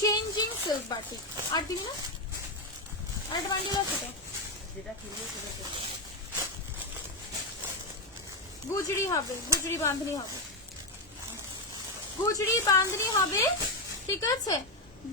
চেঞ্জিং সিল্ক বাটিক। আর দিবি না, আর একটা বান্ডিল আছে যেটা গুজরি হবে, গুজরি বাঁধনি হবে, গুজরি বাঁধনি হবে, ঠিক আছে,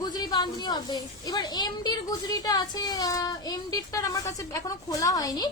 গুজরি বাঁধনি হবে। এবার এমডির গুজরিটা আছে, এমডিরটার আমার কাছে এখনো খোলা হয়নি।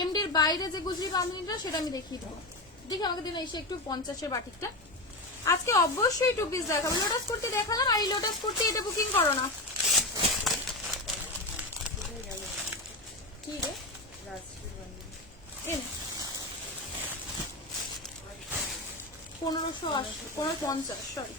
এমডির বাইরে যে গুজরি বাঁধনিটা সেটা আমি দেখিয়ে দেবো। দেখি আমাকে দিন এসে একটু 50-এর বাটিকটা। আজকে অবশ্যই 2 পিস দেখাবো। লোটাস কুর্তি দেখালাম, আর এই লোটাস কুর্তি এটা বুকিং করো না। কি রে 1550, সরি।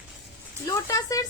লোটাসের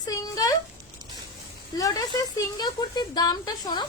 সিঙ্গেল কুর্তির দামটা শোনো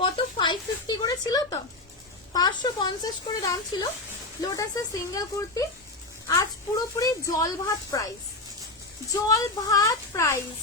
কত, 550 করে ছিল, তো 550 করে দাম ছিল লোটাসের সিঙ্গেল কুর্তি। আজ পুরোপুরি জল ভাত প্রাইস, জল ভাত প্রাইস।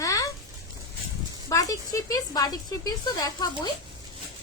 হ্যাঁ, বাটিক 3 পিস তো দেখাবোই।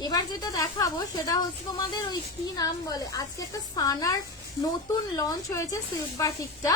এবার যেটা দেখাবো সেটা হচ্ছে তোমাদের ওই কি নাম বলে, আজকে একটা সানার নতুন লঞ্চ হয়েছে সিল্ক বাটিকটা,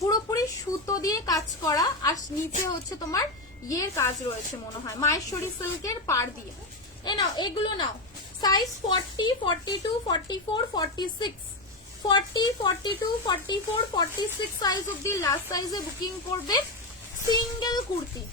পুরোপুরি সুতো দিয়ে কাজ করা, আর নিচে হচ্ছে তোমার ইয়ের কাজ রয়েছে মনে হয় মাহেশ্বরী সিল্কের পাড় দিয়ে। এ নাও, এগুলো নাও, সাইজ 40, 42, 44, 46, 40, 42, 44, 46 সাইজ অব্দি লাস্ট সাইজে বুকিং করবে। Single kurti,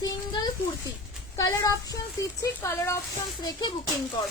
single kurti, colour option দিচ্ছি, কালার অপশন রেখে বুকিং কর।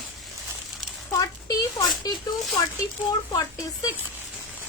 40, 42, 44, 46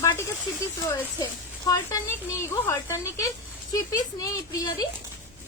বাটিকে 3 পিস রয়েছে। হলটারনিক নেই গো, হলটারনিকের 3 পিস নেই প্রিয়াদি,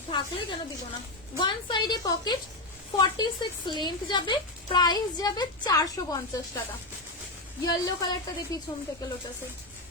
থাকলে কেন দিব না। ওয়ান সাইডে পকেট, 46 লেন্থ যাবে, প্রাইস যাবে 450 টাকা। ইয়েলো কালারটা দেখি পিছন থেকে লোটাসে,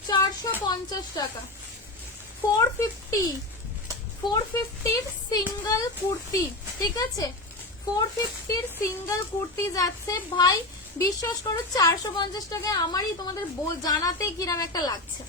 450 টাকা। 450 সিঙ্গেল কুর্তি, ঠিক আছে, 450 সিঙ্গেল কুর্তি যাচ্ছে ভাই। বিশ্বাস করো 450 টাকায় আমারই তোমাদের জানাতে কিরম একটা লাগছে।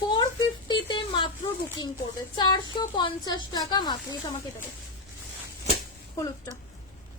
450 তে মাত্র বুকিং করবে, 450 টাকা মাত্র। এটা আমাকে দেবে হলুদটা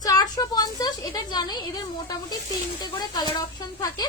450। এটা জানোই এদের মোটামুটি 3টে করে কালার অপশন থাকে,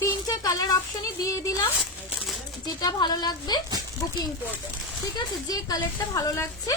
3টে কালার অপশনই দিয়ে দিলাম। যেটা ভালো লাগবে বুকিং করবে, ঠিক আছে, যে কালারটা ভালো লাগছে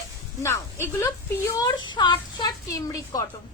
নাও। এগুলো পিওর 60 কেমব্রিক কটন,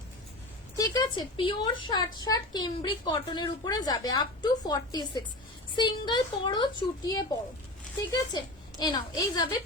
ঠিক আছে, পিওর 60 কেমব্রিক কটনের উপরে যাবে, আপ টু 46। সিঙ্গেল পরো, চুটিয়ে পরো, ঠিক আছে। এ নাও, এই যাবে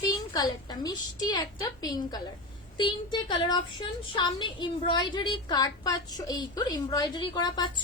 পিঙ্ক কালারটা, মিষ্টি একটা পিঙ্ক কালার। 3টে কালার অপশন, সামনে এমব্রয়ডারি কাট পাচ্ছ, এই তোর এমব্রয়ডারি করা পাচ্ছ,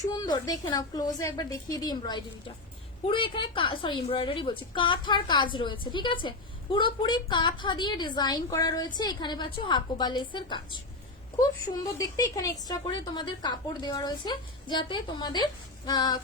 সুন্দর। দেখে নাও ক্লোজে একবার দেখিয়ে দিই এমব্রয়ডারিটা। পুরো এখানে সরি এমব্রয়ডারি বলছি, কাঁথার কাজ রয়েছে, ঠিক আছে, পুরোপুরি কাঁথা দিয়ে ডিজাইন করা রয়েছে। এখানে পাচ্ছ হাকোবা লেসের কাজ, খুব সুন্দর দেখতে। এখানে এক্সট্রা করে তোমাদের কাপড় দেওয়া রয়েছে যাতে তোমাদের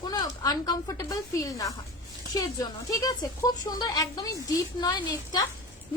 কোনো আনকমফোর্টেবল ফিল না হয় সেজন্য, ঠিক আছে, খুব সুন্দর, একদমই ডিপ নয় নেকটা।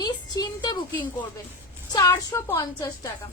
নিশ্চিন্তে বুকিং করবেন। 450 টাকা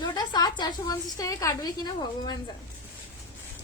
লোটাস, আর 450 টাকায় কাটবে কিনা ভগবান জানে।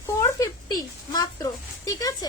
450 মাত্র, ঠিক আছে,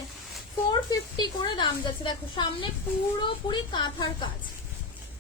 450 করে দাম যাচ্ছে। দেখো সামনে পুরোপুরি কাঁথার কাজ,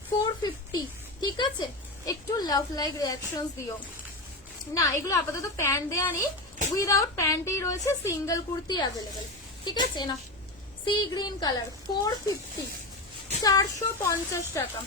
450, ঠিক আছে। একটু লাভ লাইক রিঅ্যাকশনস দিও না। এগুলো আপাতত প্যান্ট দেয়া নেই, উইদাউট প্যান্টেই রয়েছে, সিঙ্গেল কুর্তি অ্যাভেলেবেল, ঠিক আছে না। সি গ্রিন কালার, 450, 450 টাকা।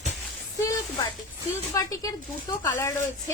সিল্ক বাটিক, সিল্ক বাটিকের দুটো কালার রয়েছে,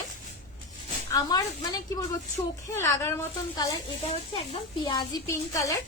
আমার মানে কি বলবো চোখে লাগার মতন কালার। এটা হচ্ছে একদম পিয়াজি পিঙ্ক কালার।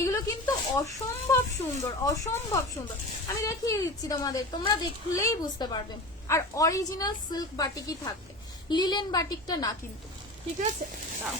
এগুলো কিন্তু অসম্ভব সুন্দর, অসম্ভব সুন্দর। আমি দেখিয়ে দিচ্ছি তোমাদের, তোমরা দেখলেই বুঝতে পারবে। আর অরিজিনাল সিল্ক বাটিকই থাকবে, লিলেন বাটিকটা না কিন্তু, ঠিক আছে। দাও,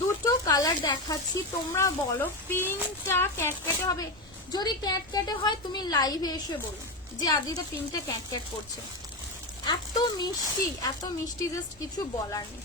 দুটো কালার দেখাচ্ছি, তোমরা বলো পিঙ্কটা ক্যাটক্যাটে হবে। যদি ক্যাটক্যাটে হয় তুমি লাইভে এসে বলো যে আদিটা পিঙ্কটা ক্যাটক্যাট করছে। এত মিষ্টি, এত মিষ্টি, জাস্ট কিছু বলার নেই।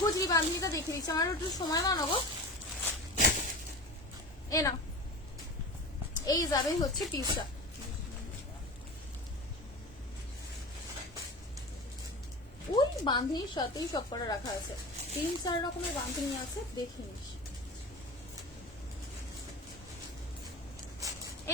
গুজরি বান্ধবীটা দেখে দিচ্ছি, আমার একটু সময় বানাবো। এ না, এই যাবে হচ্ছে পিসটা। ওই বান্ধবীর সাথেই সব করা রাখা আছে, 3-4 রকমের বান্ধবী আছে, দেখে নিস।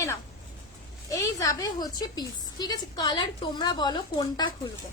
এ না, এই যাবে হচ্ছে পিস, ঠিক আছে। কালার তোমরা বলো কোনটা খুলবো।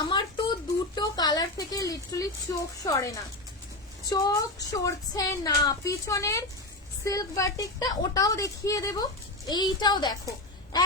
আমার তো দুটো কালার থেকে লিটারালি চোখ সরে না, চোখ সরছে না। পিছনের সিল্ক বাটিকটা ওটাও দেখিয়ে দেব, এইটাও দেখো,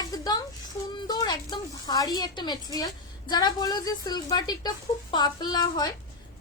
একদম সুন্দর, একদম ভারী একটা মেটেরিয়াল। যারা বলো যে সিল্ক বাটিকটা খুব পাতলা হয়,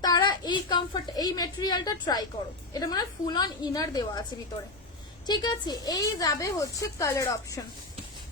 তারা এই কমফর্ট এই ম্যাটেরিয়ালটা ট্রাই করো। এটা মানে ফুল অন ইনার দেওয়া আছে ভিতরে, ঠিক আছে। এই যাবে হচ্ছে কালার অপশন,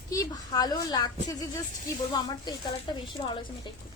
কি ভালো লাগছে যে জাস্ট কি বলবো, আমার তো এই কালারটা বেশি ভালো লাগছে। এটা একটু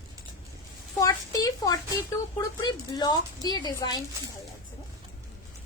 40, 42 পুরোপুরি ব্লক দিয়ে ডিজাইন, ভালো লাগছে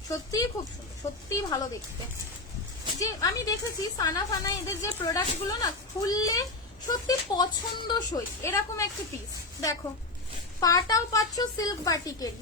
সত্যিই খুব সুন্দর, সত্যিই ভালো দেখতে। যে আমি দেখেছি সানা ফানা এদের যে প্রোডাক্ট গুলো না খুললে সত্যি পছন্দসই, এরকম একটা পিস দেখো। পাটাও পাচ্ছ সিল্ক বাটিকেরই,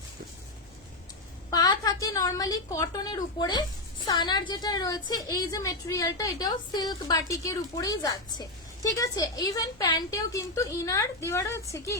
পা থাকে নরমালি কটনের উপরে, সানার যেটা রয়েছে এই যে মেটেরিয়ালটা এটাও সিল্ক বাটিকের উপরেই যাচ্ছে, ঠিক আছে। ইভেন প্যান্টেও কিন্তু ইনার দেওয়া রয়েছে, কি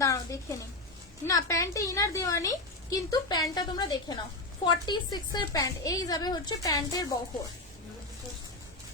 দাঁড়াও দেখে নি, না প্যান্টে ইনার দেওয়া নেই, কিন্তু প্যান্টটা তোমরা দেখে নাও। 46 এর প্যান্ট, এই যাবে হচ্ছে প্যান্টের বহর,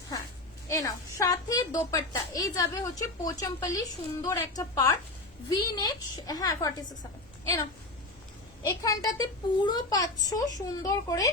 হ্যাঁ এ নাও। সাথে দোপাট্টা, এই যাবে হচ্ছে পোচমপল্লি সুন্দর একটা পার্ট, ভি নেক, হ্যাঁ 46 হবে এ নাও। এখানটাতে পুরো পাচ্ছ সুন্দর করে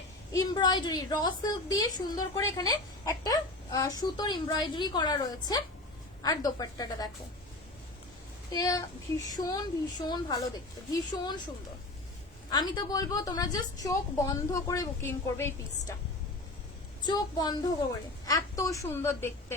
এমব্রয়ডারি, র সিল্ক দিয়ে সুন্দর করে এখানে একটা সুতোর এমব্রয়ডারি করা রয়েছে। আর দোপাট্টাটা দেখো, ভীষণ ভীষণ ভালো দেখতে, ভীষণ সুন্দর। আমি তো বলবো তোমরা জাস্ট চোখ বন্ধ করে বুকিং করবে এই পিসটা, চোখ বন্ধ করে, এত সুন্দর দেখতে,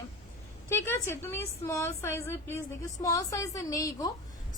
ঠিক আছে। তুমি স্মল সাইজের প্লিজ দেখি, স্মল সাইজের নেই গো,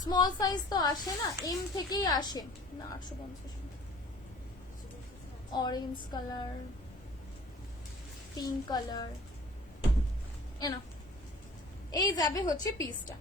স্মল সাইজ তো আসে না, এম থেকেই আসে না। 850, অরেঞ্জ কালার, পিঙ্ক কালার, এনা এই যাবে হচ্ছে পিসটা,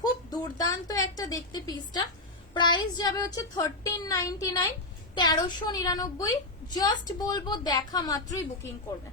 খুব দুর্দান্ত একটা দেখতে পিসটা। প্রাইস যাবে হচ্ছে 1399, 1399। জাস্ট বলবো দেখা মাত্রই বুকিং করবে,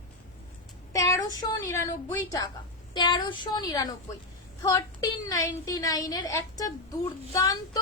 1399 টাকা, 1399, 1399 এর একটা দুর্দান্ত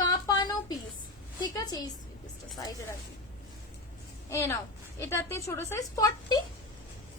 কাঁপানো পিস, ঠিক আছে। এই পিসটা সাইজে রাখি, এ নাও। এটাতে ছোট সাইজ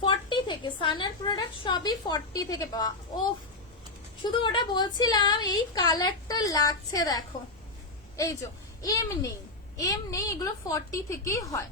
40 থেকে, সানার প্রোডাক্ট সবই 40 থেকে পাওয়া। ও শুধু ওটা বলছিলাম, এই কালারটা লাগছে দেখো, এই যে এম নেই, এম নেই, এগুলো 40 থেকেই হয়।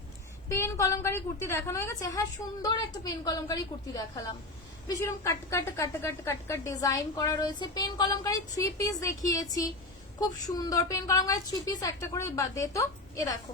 পেন কলমকারী কুর্তি দেখানো হয়ে গেছে, হ্যাঁ সুন্দর একটা পেন কলমকারী কুর্তি দেখালাম, বেশ এরকম কাট কাট কাট কাট কাট কাট ডিজাইন করা রয়েছে। পেন কলমকারী 3 পিস দেখিয়েছি, খুব সুন্দর পেন কলমকারী 3 পিস একটা করে দে তো। এ দেখো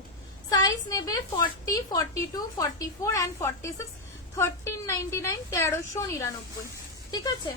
সাইজ নেবে 40, 42, 44 এন্ড 46, 1399, 1399, ঠিক আছে।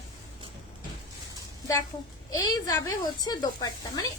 দেখো এই যাবে হচ্ছে দোপাট্টা, মানে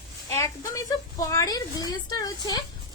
একদম এই যে পাড়ের গ্লেজটা রয়েছে,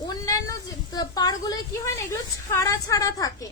অন্যান্য পাড়গুলো কি হয় না, এগুলো ছাড়া ছাড়া থাকে,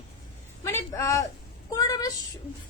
মানে কোনোটা বেশ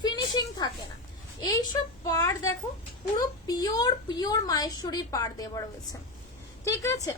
ফিনিশিং থাকে না। এইসব পাড় দেখো পুরো পিওর পিওর মাহেশ্বরীর পাড় দেওয়া রয়েছে, ঠিক আছে।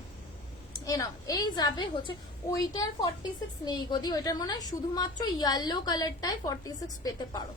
এ নাও এই যাবে হচ্ছে, ওইটার 46 নেই গদি, ওইটার মনে হয় শুধুমাত্র ইয়েলো কালারটাই 46 পেতে পারো,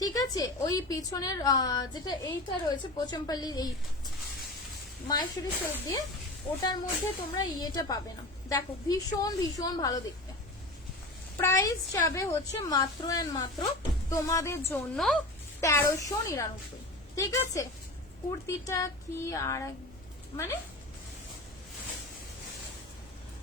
ঠিক আছে। ওই পিছনের যেটা এইটা রয়েছে পোচমপল্লি এই মাহেশ্বরী সিল্ক দিয়ে, ওটার মধ্যে তোমরা ইয়েটা পাবে না। দেখো ভীষণ ভীষণ ভালো দেখতে। প্রাইস যাবে হচ্ছে মাত্র এন্ড মাত্র তোমাদের জন্য 1399, ঠিক আছে। কুর্তিটা কি আর মানে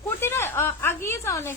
কুর্তিটা আগিয়ে যাও না,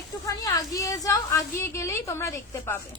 একটুখানি আগিয়ে যাও, আগিয়ে গেলেই তোমরা দেখতে পাবে।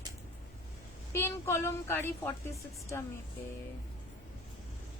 পেন কলমকারী 46টা মেপে,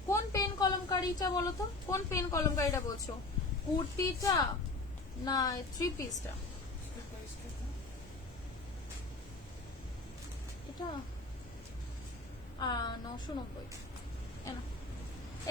কোন পেন কলমকারীটা বলো তো, কোন পেন কলমকারীটা বলছো? কুর্তিটা না 3 পিসটা, এটা 990।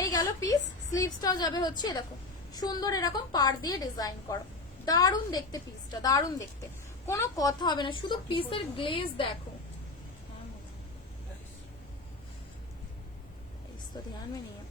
এই গেল পিস। স্লিভসটাও যাবে হচ্ছে দেখো সুন্দর এরকম পাড় দিয়ে ডিজাইন করো, দারুণ দেখতে পিসটা, দারুণ দেখতে, কোনো কথা হবে না। শুধু পিসের গ্লেজ দেখো, তো ধ্যান মে নিয়ে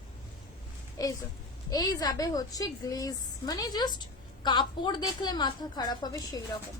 এই যাবে হচ্ছে গ্লেজ, মানে জাস্ট কাপড় দেখলে মাথা খারাপ হবে সেই রকম।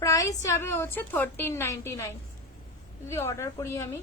প্রাইস যাবে হচ্ছে 1399। যদি অর্ডার করি আমি,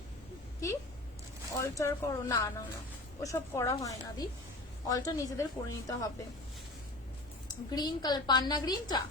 কি অল্টার করো, না না না ওসব করা হয় না দি, অল্টার নিজেদের করে নিতে হবে। গ্রিন কালার, পান্না গ্রিনটা,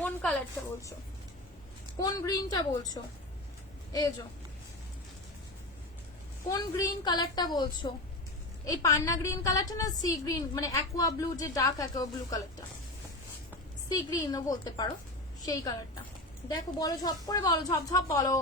কোন কালারটা বলছো, কোন গ্রিনটা বলছো? এই যে কোন গ্রিন কালারটা বলছো? এই পান্না গ্রিন কালারটা না সি গ্রিন, মানে অ্যাকোয়া ব্লু, যে ডার্ক অ্যাকোয়া ব্লু কালারটা, সি গ্রিনও বলতে পারো, সেই কালারটা দেখো। বলো ঝপ করে বলো, ঝপ ঝপ বলো।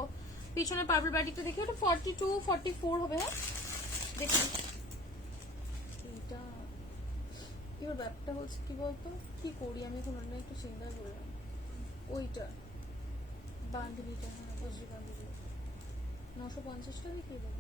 পিছনে পার্পল ব্যাটিকটা দেখি, ওটা 42, 44 হবে। হ্যাঁ দেখি এটা এবার ব্যাপারটা হচ্ছে কি বলতো, কি করি আমি এখন অন্য একটু চিন্তা করলাম। ওইটা বান্ধবীটা, হ্যাঁ বসে বান্ধবী 950টা দেখিয়ে দেবো।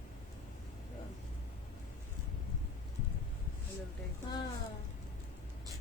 হ্যাঁ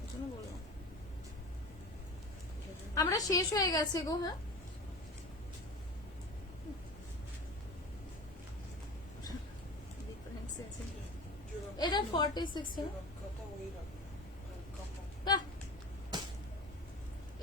ওই জন্য বললাম আমরা শেষ হয়ে গেছে গো। হ্যাঁ এটা 46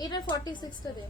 এটা 46টা দে।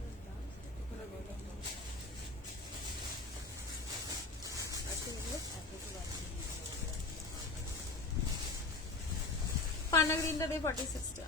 পান্না গ্রিনটা দে 46টা।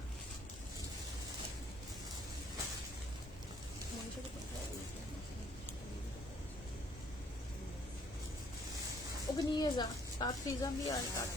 ওকে নিয়ে যা, তার যাবি আর তার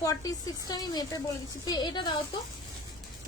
46টা আমি মেপে বলে দিচ্ছি। এটা দাও তো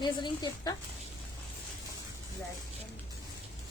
মেজারিং টেপটা।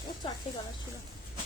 ও 4টে কালার ছিল,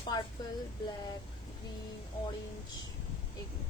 পার্পল, ব্ল্যাক, গ্রিন, অরেঞ্জ এগুলো।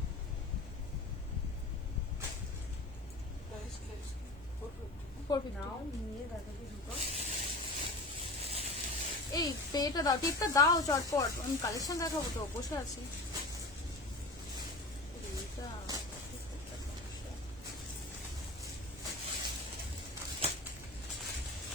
এই পেটা দাও, টিপটা দাও চটপট, আমি কালেকশন দেখাবো তো, বসে আছি।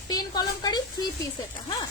পেন কলমকারি 3 পিস এটা, হ্যাঁ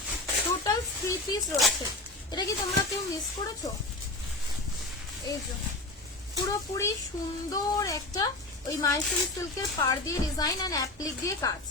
টোটাল 3 পিস রয়েছে। এটা কি তোমরা কেউ মিস করেছো? এই যে পুরোপুরি সুন্দর একটা ওই মাইসেল সিল্কের পাড় দিয়ে ডিজাইন আর অ্যাপ্লিক দিয়ে কাজ।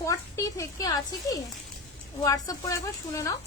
40 থেকে আছে কি হোয়াটসঅ্যাপ করে একবার শুনে নাও।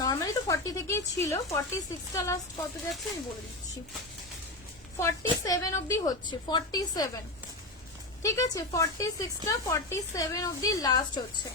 নর্মালি তো 40 থেকেই ছিল, 46টা লাস্ট কত যাচ্ছে আমি বলে দিচ্ছি। 47 অবধি হচ্ছে, 47 ঠিক আছে। 46টা 47 অবধি লাস্ট হচ্ছে।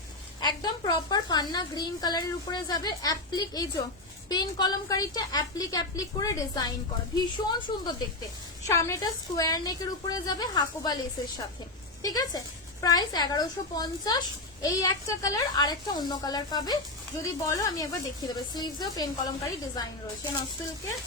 একদম প্রপার পান্না গ্রিন কালারের উপরে যাবে, অ্যাপ্লিক এই যে পেন কলমকারিটা অ্যাপ্লিক করে ডিজাইন করা, ভীষণ সুন্দর দেখতে। সামনেটা স্কোয়ার নেকের উপরে যাবে হাকোবা লেসের সাথে, ঠিক আছে। প্রাইস 1150। এই একটা কালার আর একটা অন্য কালার পাবে, যদি বলো আমি একবার দেখিয়ে দেবো। স্লিভসেও পেন কলমকারি ডিজাইন রয়েছে সিল্কের।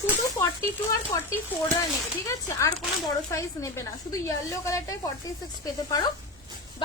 শুধু 42 আর 44 নেবে, ঠিক আছে, আর কোনো বড় সাইজ নেবে না। শুধু ইয়েলো কালারটাই 46 পেতে পারো,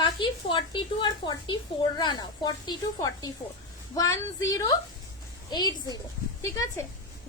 বাকি 42 আর 44 নাও। 42 44 1080, ঠিক আছে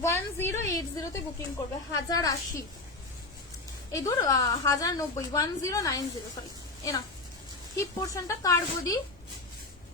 1080 তে বুকিং করবে। 1080 এই দূর 1090 1090 সরি। এ না হিপ পোর্শনটা কার গদি,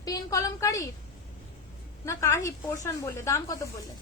পেন কলমকারি না কার হিপ পোর্শন বললে, দাম কত বললে?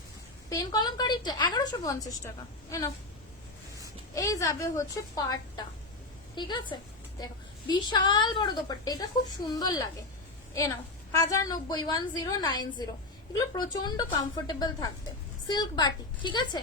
পেন কলমকারিটা 1150 টাকা। এনা এই যাবে হচ্ছে পার্টটা, ঠিক আছে। দেখো বিশাল বড় দোপাট্টা, এটা খুব সুন্দর লাগে। এনা 1090 1090, এগুলো প্রচন্ড কমফোর্টেবল থাকবে। সিল্ক বাটিক, ঠিক আছে,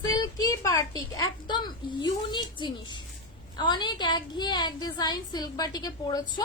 সিল্কি বাটিক একদম ইউনিক জিনিস। অনেক একঘেয়ে এক ডিজাইন সিল্ক বাটিকে পড়েছো,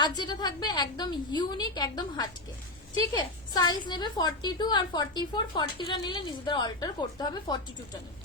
আর যেটা থাকবে একদম ইউনিক, একদম হাটকে, ঠিক আছে। সাইজ নেবে 42 আর 44। 40টা নিলে নিজেদের অল্টার করতে হবে, 42টা নিলে।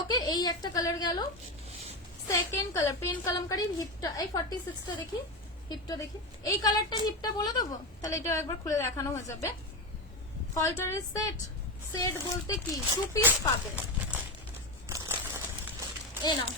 ওকে এই একটা কালার গেল। সেকেন্ড কালার পেন কলমকারির হিপটা, এই 46টা দেখি, হিপটা দেখি। এই কালারটার হিপটা বলে দেবো, তাহলে এটা একবার খুলে দেখানো হয়ে যাবে। হলটারের সেট বলতে কি 2 পিস পাবে। এ নাও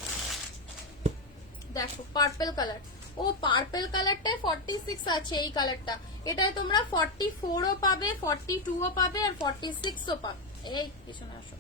দেখো পার্পল কালার, ও পার্পল কালারটায় 46 আছে এই কালারটা। এটায় তোমরা 44ও পাবে, 42ও পাবে আর 46ও পাবে। এই পিছনে আসো,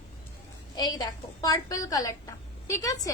এই দেখো পার্পল কালারটা, ঠিক আছে।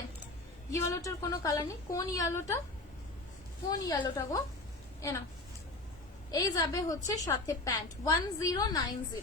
ইয়েলোটার কোনো কালার নেই, কোন ইয়েলোটা গো? এ না এই যাবে হচ্ছে সাথে প্যান্ট 1090।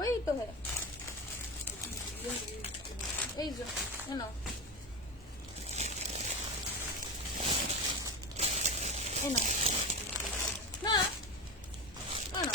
ওই তো হ্যাঁ এই যে না না না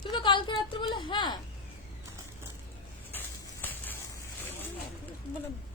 তুমি তো কালকে রাত্রে বলে, হ্যাঁ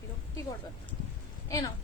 বিরক্তি করবে। এ নাও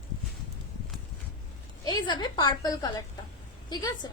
এই যাবে পার্পল কালারটা, ঠিক আছে।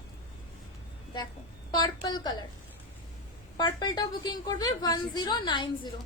দেখো পার্পল কালার, পার্পলটা বুকিং করবে 1090।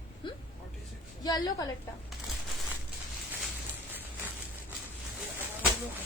ইয়েলো কালারটা,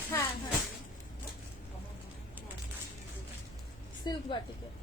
হ্যাঁ হ্যাঁ সিল্ক বাটিকের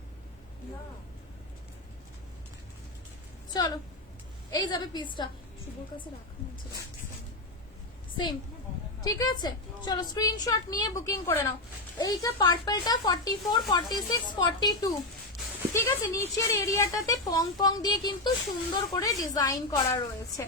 চলো এই যাবে পিসটা, শুভর কাছে রাখা আছে সেম, ঠিক আছে। চলো স্ক্রিনশট নিয়ে বুকিং করে নাও। এইটা পার্পলটা 44, 46, 42, ঠিক আছে। নিচের এরিয়াটাতে পং পং দিয়ে কিন্তু সুন্দর করে ডিজাইন করা রয়েছে।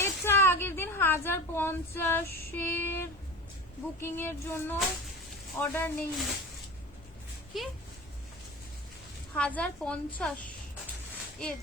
এটা আগের দিন 1050 বুকিং এর জন্য অর্ডার নেই কি 1050 এর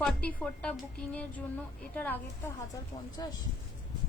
44টা বুকিং এর জন্য, এটার আগেরটা 1050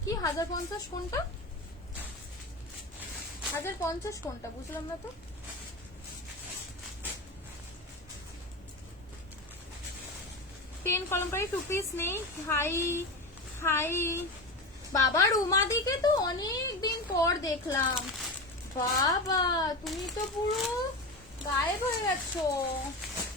কি 1050 কোনটা 1050 কোনটা বুঝলাম না তো। পেন কলমকারি 2 পিস নেই। হাই হাই বাবা, রুমাদিকে তো অনেক দিন পর দেখলাম। বাবা তুমি তো পুরো গায়েব হয়ে গেছো।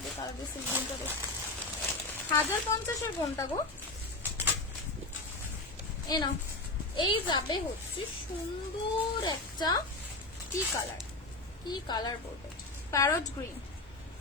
1050 এর কোনটা গো? এ নাও, এই যাবে হচ্ছে সুন্দর একটা কি কালার বলবে, প্যারট গ্রিন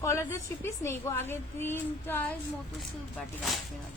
কলারের 3 পিস নেই গো। আগের দিনটার মতো সিল্ক বাটিক আসবে না,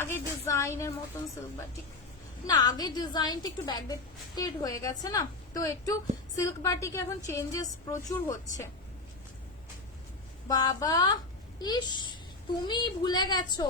আগে ডিজাইনের মতন সিল্ক বাটিক না, আগে ডিজাইনটা একটু ব্যাকডেটেড হয়ে গেছে না, তো একটু সিল্ক বাটিকে এখন চেঞ্জেস প্রচুর হচ্ছে। বাবা ইস, তুমি ভুলে গেছো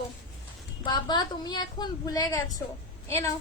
বাবা, তুমি এখন ভুলে গেছো। এ নাও,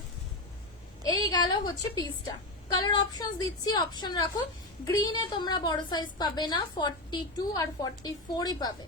এই গেল হচ্ছে পিসটা। কালার অপশনস দিচ্ছি, অপশন রাখো। গ্রিনে তোমরা বড় সাইজ পাবে না, 42 আর 44ই পাবে।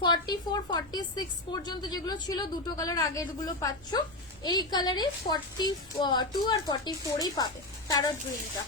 44, 46 পর্যন্ত যেগুলো ছিল দুটো কালার আগের গুলো পাচ্ছ, এই কালারে 42 আর 44ই পাবে, প্যারট গ্রিনটা।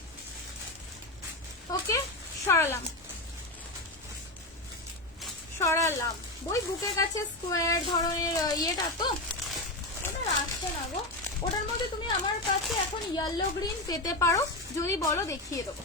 ওকে, সরালাম বই বুকের কাছে স্কোয়ার ধরনের ইয়েটা তো ওটা আসছে না গো। ওটার মধ্যে তুমি আমার কাছে এখন ইয়েলো গ্রিন পেতে পারো, যদি বলো দেখিয়ে দেবো।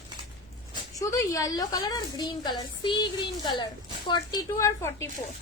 শুধু ইয়েলো কালার আর green colour, sea green colour 42 আর 44,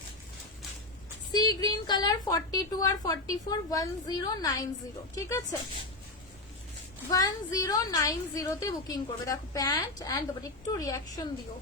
সি গ্রিন কালার 42 আর 44 1090, ঠিক আছে 1090 তে বুকিং করবে। দেখো প্যান্ট এন্ড দুপাট্টা, একটু রিয়াকশন দিও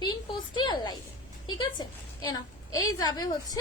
পিন পোস্টে আর লাইভে, ঠিক আছে। এ নাও, এই যাবে হচ্ছে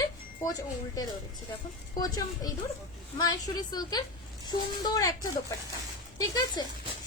উল্টে ধরেছি দেখো, পোচম ইঁদুর মাহেশ্বরী সিল্কের সুন্দর একটা দোপাট্টা, ঠিক আছে,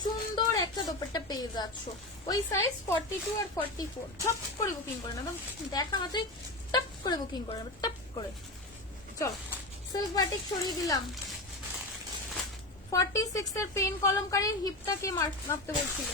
সুন্দর একটা দোপাট্টা পেয়ে যাচ্ছ। ওই সাইজ 42 আর 44 টপ করে বুকিং করে নেবে, দেখা মাত্রই টপ করে বুকিং করে নেবে, টপ করে। চলো সিল্ক বাটিক সরিয়ে দিলাম। 46 এর পেন কলমকারীর হিপটাকে মাপতে বলছিল,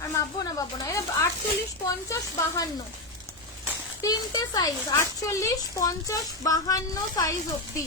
আর মাপবো না এটা 48, 50, 52 তিনটে সাইজ, 48, 50, 52 সাইজ অব্দি,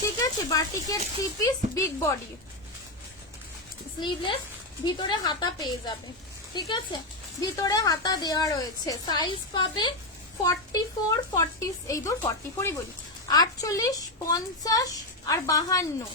ঠিক আছে। বাটিকের 3 পিস বিগ বডি, স্লিভলেস, ভিতরে হাতা পেয়ে যাবে, ঠিক আছে, ভিতরে হাতা দেওয়া রয়েছে। সাইজ পাবে 44, 40 এই দূর 44ই বলি, 48, 50 আর 52,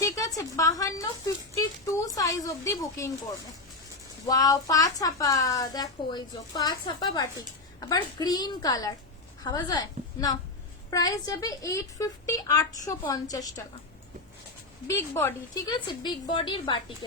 ঠিক আছে 52, 52 সাইজ অব্দি বুকিং করবে। ওয়াও, 5 ছাপা দেখো, এই যে 5 ছাপা বাটিক, আবার গ্রিন কালার, ভাবা যায় না। প্রাইস যাবে 850, 850 টাকা। বিগ বডি, ঠিক আছে, বিগ বডির বাটিক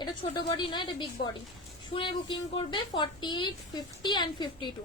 এটা ছোট বডি নয়, এটা বিগ বডি। শুনে বুকিং করবে 48, 50 and 52।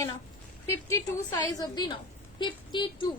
এ নাও 52 সাইজ অব্দি নাও, 52,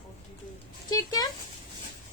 ঠিক আছে।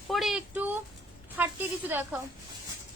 পরে একটু হাটকে কিছু দেখাও,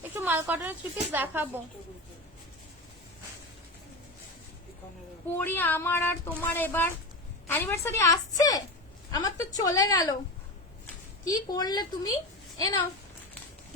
একটু মাল কটনের 3 পিস দেখাবো। পরি আমার আর তোমার এবার অ্যানিভার্সারি আসছে, আমার তো চলে গেল, কি করলে তুমি। এ নাও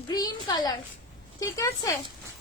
গ্রিন কালার, ঠিক আছে,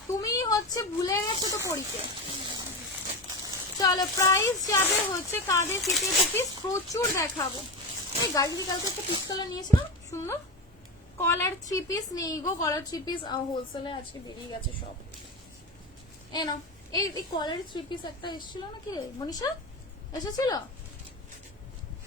তুমি হচ্ছে ভুলে গেছো তো পরিতে। চলো প্রাইস যাবে হচ্ছে কাঁধে ফিতে 2 পিস, প্রচুর দেখাবো। এই গাড়ি কালকে একটা পিস কালার নিয়েছিলাম সুন্দর, কলার 3 পিস নেই গো, কলার 3 পিস হোলসেলে আজকে বেরিয়ে গেছে সব। এ নাও, এই কলারের 3 পিস একটা এসেছিল নাকি রে মনীষা, এসেছিল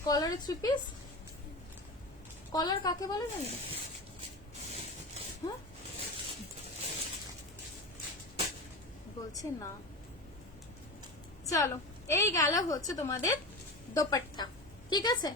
কলারের 3 পিস। কলার কাকে বলে জানি, হ্যাঁ বলছে না। চলো এই গেল হচ্ছে তোমাদের দোপাট্টা, ঠিক আছে,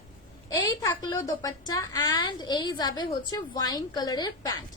এই থাকলো দোপাট্টা এন্ড এই যাবে হচ্ছে ওয়াইন কালারের প্যান্ট।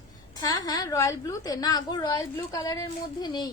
হ্যাঁ রয়্যাল ব্লুতে না গো, রয়্যাল ব্লু কালারের মধ্যে নেই,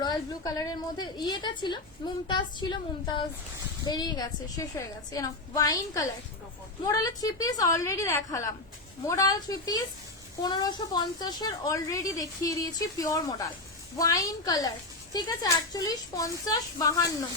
রয়্যাল ব্লু কালারের মধ্যে ইয়েটা ছিল, মুমতাজ ছিল, মুমতাজ বেরিয়ে গেছে, শেষ হয়ে গেছে। ওয়াইন কালার মোডালের 3 পিস অলরেডি দেখালাম। মোডাল 3 পিস 1550 অলরেডি দেখিয়ে দিয়েছি, পিওর মোডাল ওয়াইন কালার। ঠিক আছে, 48, 50, 52,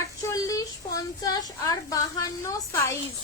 48, 50 আর 52 সাইজ।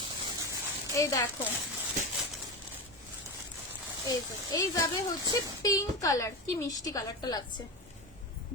এই দেখো, এই যাবে হচ্ছে পিঙ্ক কালার, কি মিষ্টি কালারটা লাগছে।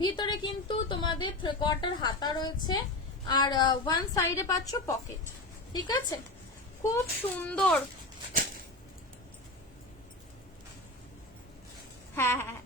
ভিতরে কিন্তু তোমাদের 3/4 হাতা রয়েছে, আর ওয়ান সাইডে পাচ্ছ পকেট। ঠিক আছে, খুব সুন্দর। হ্যাঁ হ্যাঁ হ্যাঁ,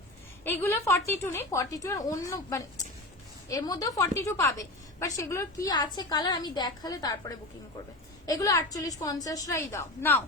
এগুলো 42 নেই, 42 এর অন্য মানে এর মধ্যেও 42 পাবে, বাট সেগুলোর কি আছে কালার আমি দেখালে তারপরে বুকিং করবে। এগুলো 48, 50 রাই দাও। নাও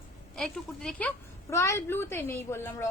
একটু কুর্তি দেখিও। রয়্যাল ব্লুতে নেই বললাম, র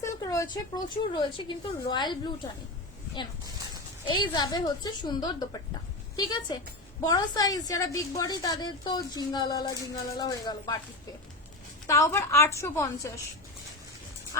সিল্ক রয়েছে, প্রচুর রয়েছে, কিন্তু রয়্যাল ব্লুটা নেই। এই যাবে হচ্ছে সুন্দর দোপাট্টা। ঠিক আছে, বড় সাইজ যারা বিগ বডি তাদের তো জিঙ্গালালা হয়ে গেল বাটিতে। তাও আবার 850,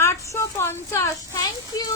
850। থ্যাংক ইউ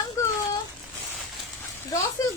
আঙ্গু। র সিল্ক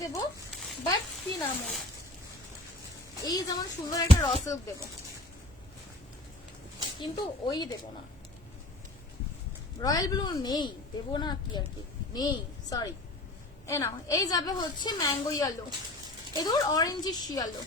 দেব, বাট কি নাম এই যেমন সুন্দর একটা র সিল্ক দেব, কিন্তু ওই দেব না, রয়্যাল ব্লু নেই, দেব না কি আর কি নেই, সরি। নাও এই যাবে হচ্ছে ম্যাঙ্গো ইয়েলো, এদের অরেঞ্জিশ ইয়েলো।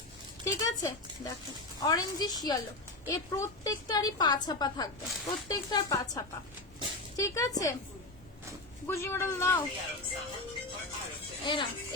ঠিক আছে, দেখো অরেঞ্জিশ ইয়েলো, এর প্রত্যেকটারই 5 ছাপা থাকবে, প্রত্যেকটার 5 ছাপা। ঠিক আছে, বুঝি মডেল নাও।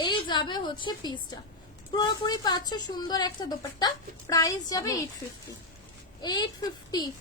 এই যাবে হচ্ছে পিসটা, পুরোপুরি পাচ্ছ সুন্দর একটা দোপাট্টা। প্রাইস যাবে 850,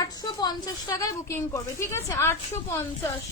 850 টাকায় বুকিং করবে। ঠিক আছে, 850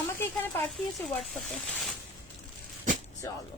আমাকে এখানে পাঠিয়েছে হোয়াটসঅ্যাপে। চলো,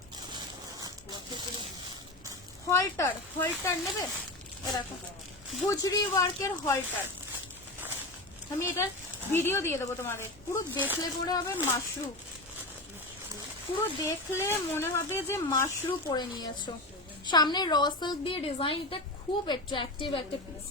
হল্টার নেবে, এরকম গুজরি ওয়ার্কের হল্টার। আমি এটার ভিডিও দিয়ে দেবো তোমাদের, পুরো দেখলে পরে হবে মাশরু, পুরো দেখলে মনে হবে যে মাশরু পরে নিয়েছো। সামনে র সিল্ক দিয়ে ডিজাইন, এটা খুব অ্যাট্রাকটিভ একটা পিস,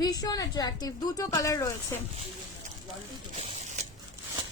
ভীষণ অ্যাট্রাকটিভ। দুটো কালার রয়েছে,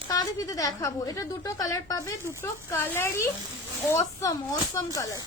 কাঁধে ফিতে দেখাবো। এটা দুটো কালার পাবে, দুটো কালারই অসম কালার।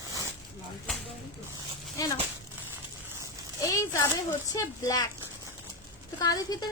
এই যাবে হচ্ছে ব্ল্যাক, তো কাঁধে ফিতে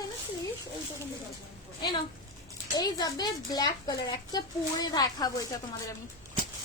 এই যাবে ব্ল্যাক কালার। একটা পরে দেখাবো, এটা তোমাদের আমি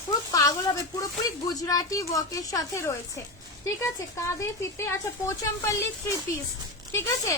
পুরো পাগল হবে, পুরোপুরি গুজরাটি ওয়ার্কের সাথে রয়েছে। ঠিক আছে, কাঁধে ফিতে। আচ্ছা, পোচামপাল্লি 3 পিস। ঠিক আছে,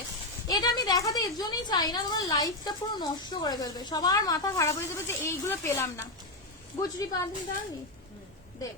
এটা আমি দেখাতে এর জন্যই চাই না, তোমার লাইফটা পুরো নষ্ট করে ফেলবে, সবার মাথা খারাপ হয়ে যাবে যে এইগুলো পেলাম না। গুজরি পাঁচদিন জানবি দেখ,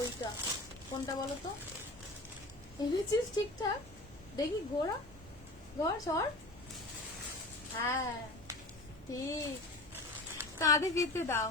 ওইটা কোনটা বলো তো, এনেছিস ঠিকঠাক দেখি, ঘোড়া ঘর সর, হ্যাঁ ঠিক। কাঁধে ফিতে দাও,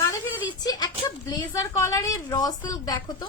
কাঁধে ফিতে দিচ্ছি। একটা ব্লেজার কলারের র সিল্ক দেখো তো,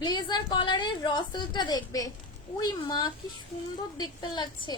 ব্লেজার কলারের র সিল্কটা দেখবে, ওই মা কি সুন্দর দেখতে লাগছে।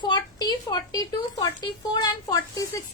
40, 42, 44 and 46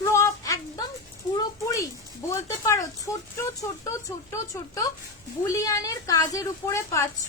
ক্রপ, একদম পুরোপুরি বলতে পারো ছোট্ট ছোট্ট ছোট্ট ছোট্ট বুলিয়ানের কাজের উপরে পাচ্ছ।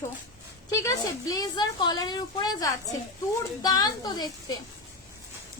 ঠিক আছে, ব্লেজার কলারের উপরে যাচ্ছে, দুর্দান্ত দেখতে,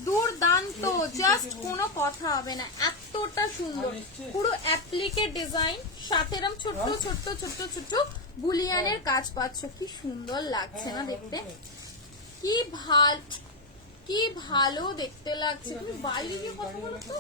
দুর্দান্ত, জাস্ট কোনো কথা হবে না, এতটা সুন্দর। পুরো অ্যাপ্লিকের ডিজাইন, সাথে এরকম ছোট্ট ছোট্ট ছোট্ট ছোট্ট বুলিয়ানের কাজ পাচ্ছ, কি সুন্দর লাগছে না দেখতে, কি ভালো দেখতে লাগছে। তুমি বাইরে গিয়ে কথা বলো তো,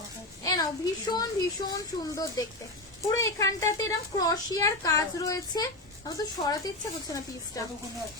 ভীষণ ভীষণ সুন্দর দেখতে। পুরো এখানটাতে এরকম ক্রশিয়ার কাজ রয়েছে, আমার তো সরাতে ইচ্ছা করছে না পিসটা।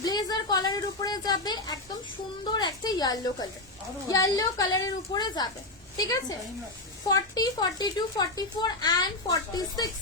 ব্লেজার কলারের উপরে যাবে, একদম সুন্দর একটা ইয়েলো কালারের উপরে যাবে। ঠিক আছে, 40, 42, 44 and 46,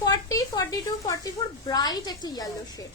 40, 42, 44 ব্রাইট একটা ইয়েলো শেড,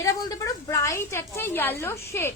এটা বলতে পারো ব্রাইট একটা ইয়েলো শেড।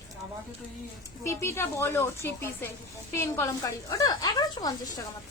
পিপিটা বলো 3 পিসে পেন কলমকারী, ওটা 1150 টাকা মাত্র,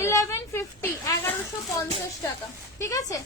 1150, 1150 টাকা। ঠিক আছে,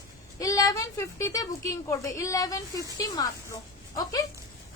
1150 তে বুকিং করবে, 1150 মাত্র। ওকে,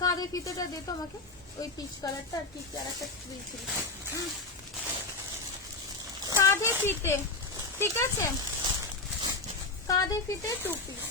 কাঁধে ফিতেটা দে তো আমাকে, ওই পিচ কালারটা, আর কি আর একটা ছিল কাঁধে ফিতে। ঠিক আছে, কাঁধে ফিতে 2 পিস।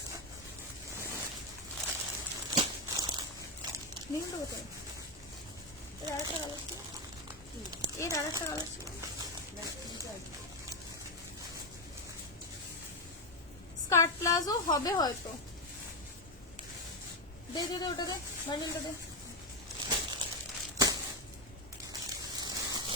নীলটা কোথায়? এর আরেকটা কালার ছিল, এর আরেকটা কালার ছিল। স্কার্ট প্লাজো হবে হয়তো। দে দে দে, ওটা দে, বান্ডিলটা দে।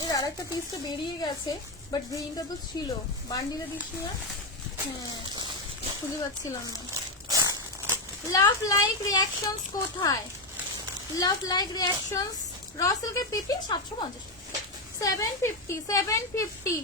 এর আরেকটা পিসটা বেরিয়ে গেছে, বাট গ্রিনটা তো ছিল। বান্ডিলে দিচ্ছি না, হ্যাঁ খুঁজে পাচ্ছিলাম না। লাভ লাইক রিয়াকশনস কোথায়? লাভ লাইক রিয়াকশনস র সিল্কের পিপি 750, 750, 750,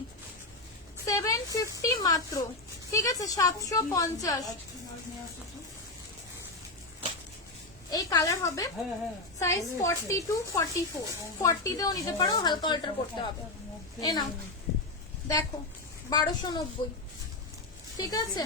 750 মাত্র। ঠিক আছে, 750। এই কালার হবে, সাইজ 40 to 44, 40 তেও নিতে পারো, হালকা অল্টার করতে হবে। এ নাও দেখো 1290। ঠিক আছে,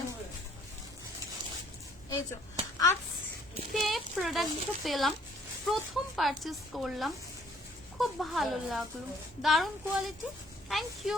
এই যে আজকে প্রোডাক্ট দুটো পেলাম, প্রথম পারচেজ করলাম, খুব ভালো লাগলো, দারুণ quality. Thank you,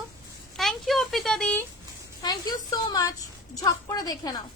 thank you Arpita di, thank you so much. ঝপ করে দেখে নাও,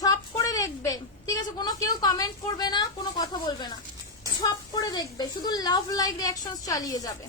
ঝপ করে দেখবে। ঠিক আছে, কোনো কেউ কমেন্ট করবে না, কোনো কথা বলবে না, ঝপ করে দেখবে, শুধু লাভ লাইক রিয়াকশন চালিয়ে যাবে।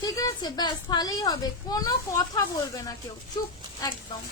ঠিক আছে, ব্যাস তাহলেই হবে, কোনো কথা বলবে না কেউ, চুপ একদম।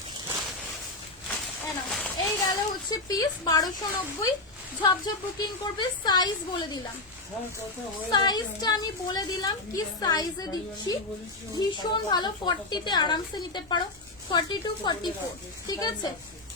এই গেল হচ্ছে পিস 1290। ঝপঝপ বুকিং করবে। সাইজ বলে দিলাম, সাইজটা আমি বলে দিলাম কি সাইজে দিচ্ছি, ভীষণ ভালো। 40 তে আরামসে নিতে পারো, 42, 44। ঠিক আছে,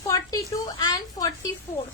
42 and 44।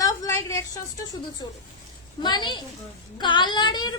লাভ লাইক রিয়াকশনসটা শুধু চলুক, মানে কালারের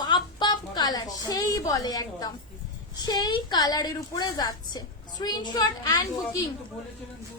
বাপ বাপ কালার, সেই বলে একদম সেই কালারের উপরে যাচ্ছে। স্ক্রিনশট এন্ড বুকিং,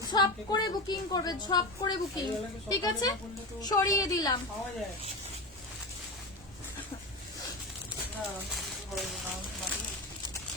ঝপ করে বুকিং করবে, ঝপ করে বুকিং। ঠিক আছে, সরিয়ে দিলাম।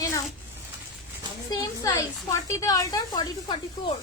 এ নাও সেম সাইজ, 40 তে অল্টার, 40 to 44।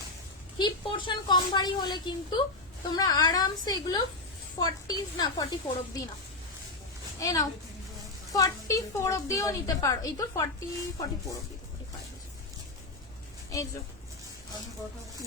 হিপ পোর্শন কম ভারী হলে কিন্তু তোমরা আরামসে এগুলো 40 না 44 অবধি না, এ নাও 44 অবধিও নিতে পারো। এই তো 40, 44 অবধি, 45। এই যে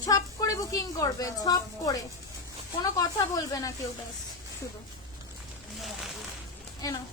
ঝপ করে বুকিং করবে, ঝপ করে, কোনো কথা বলবে না কেউ, ব্যাস শুধু। এ নাও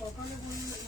সকালে বললে,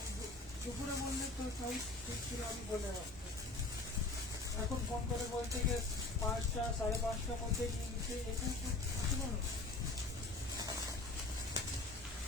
দুপুরে বললে তো তাই ঠিক ছিল, আমি বলে রাখবো। এখন ফোন করে বলতে গিয়ে 5টা, 5:30টার মধ্যে নিয়ে নিতে, এখানে তো আসলে না।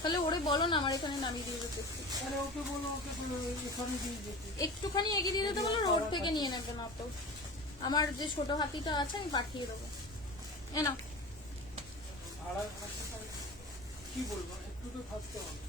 তাহলে ওরে বলো না আমার এখানে নামিয়ে দিয়ে যেতে। আরে ওকে বলো, ওকে বলো এখানে দিয়ে যেতে, একটুখানি এগিয়ে দিয়ে যেতে বলো, রোড থেকে নিয়ে নেবে না তো। আমার যে ছোট হাতিটা আছে আমি পাঠিয়ে দেবো। এ নাও। কি বলবো, একটু তো ভাবতে হবে,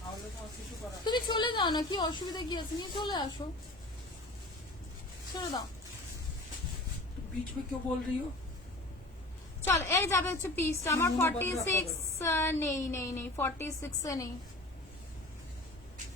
তাহলে তো আর কিছু করার। তুমি চলে যাও না, কি অসুবিধা কি আছে, নিয়ে চলে আসো, ছেড়ে দাও। बीच में क्यों बोल रही हो? চল, এই যাবে হচ্ছে পিসটা আমার 46 নেই নেই নেই 46 এ নেই।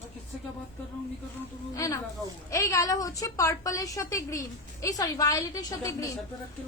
मैं किससे क्या बात कर रहा हूँ, नहीं कर रहा हूँ, तुम এ না, लगा हुआ है। এই গেল হচ্ছে পার্পলের সাথে গ্রিন, এই সরি ভায়োলেটের সাথে গ্রিন।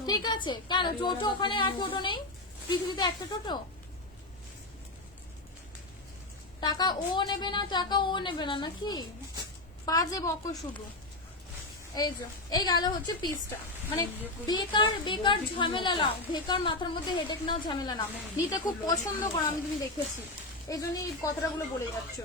ঠিক আছে, কেন টোটো ওখানে আর টোটো নেই পৃথিবীতে? একটা টোটো, টাকা ও নেবে না, টাকা ও নেবে না নাকি? বাজে বকো শুধু। এই যে এই গেল হচ্ছে পিসটা, মানে বেকার বেকার ঝামেলা নাও, বেকার মাথার মধ্যে হেডেক নাও, ঝামেলা নাও, নিতে খুব পছন্দ করো, আমি তুমি দেখেছি, এই জন্যই এই কথাগুলো বলে যাচ্ছ।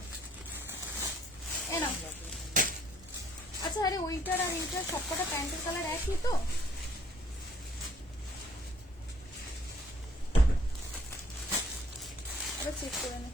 এ নাও। আচ্ছা, আরে ওইটার আর এইটার সবকটা প্যান্টের কালার একই তো? আরে চেক করে নে।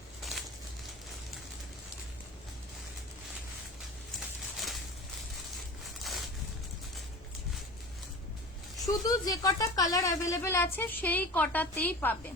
শুধু যে কটা কালার অ্যাভেলেবেল আছে সেই কটাতেই পাবে।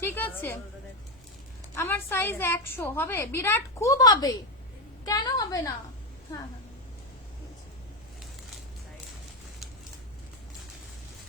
ঠিক আছে, আমার সাইজ 100 হবে, বিরাট খুব হবে, কেন হবে না? হ্যাঁ হ্যাঁ,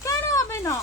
কেন হবে না,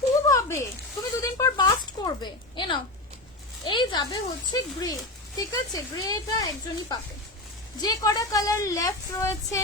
খুব হবে, তুমি দুদিন পর বাস্ট করবে। এ নাও, এই যাবে হচ্ছে গ্রে। ঠিক আছে, গ্রেটা একজনই পাবে। যে কটা কালার লেফট রয়েছে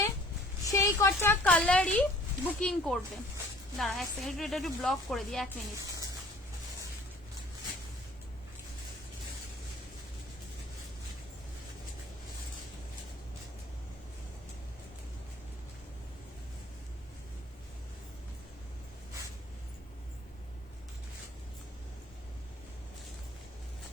সেই কটা কালারই বুকিং করবে। দাঁড়া এক সেকেন্ড, এটা একটু ব্লক করে দিই, 1 মিনিট।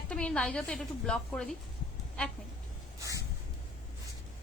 একটা মিনিট দাঁড়িয়ে যাতে, এটা একটু ব্লক করে দিই। 1 মিনিট।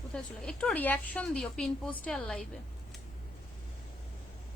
কোথায় চলে? একটু রিয়াকশন দিও পিন পোস্টে আর লাইভে,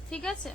ঠিক আছে?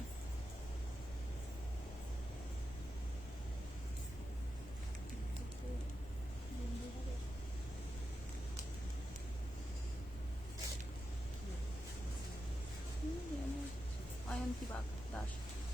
অয়ন্তী বাগ দাস,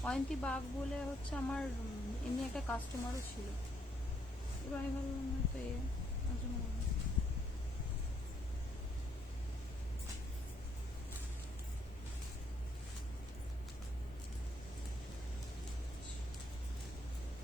অয়ন্তী বাগ বলে হচ্ছে আমার এমনি একটা কাস্টমারও ছিল। এবার আমি ভাবলাম হয়তো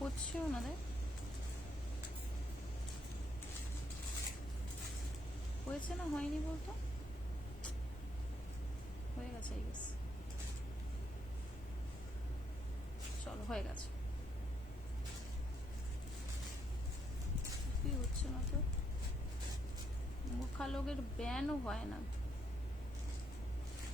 হচ্ছে ওনাদের হয়েছে না হয়নি বলতো, হয়ে গেছে আই গেস। চলো হয়ে গেছে, কি হচ্ছে না তো, মূর্খালোকের ব্যানও হয় না।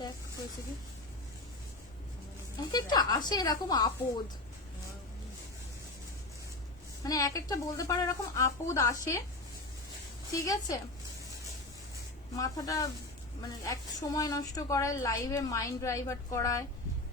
দেখ হয়েছে কি, এক একটা আসে এরকম আপদ, মানে এক একটা বলতে পারো এরকম আপদ আসে, ঠিক আছে? মাথাটা মানে এক সময় নষ্ট করায়, লাইভে মাইন্ড ডাইভার্ট করায়,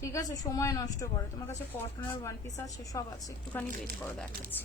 ঠিক আছে? সময় নষ্ট করে। তোমার কাছে কটনের ওয়ান পিস আছে, সব আছে, একটুখানি ওয়েট করো দেখাচ্ছি।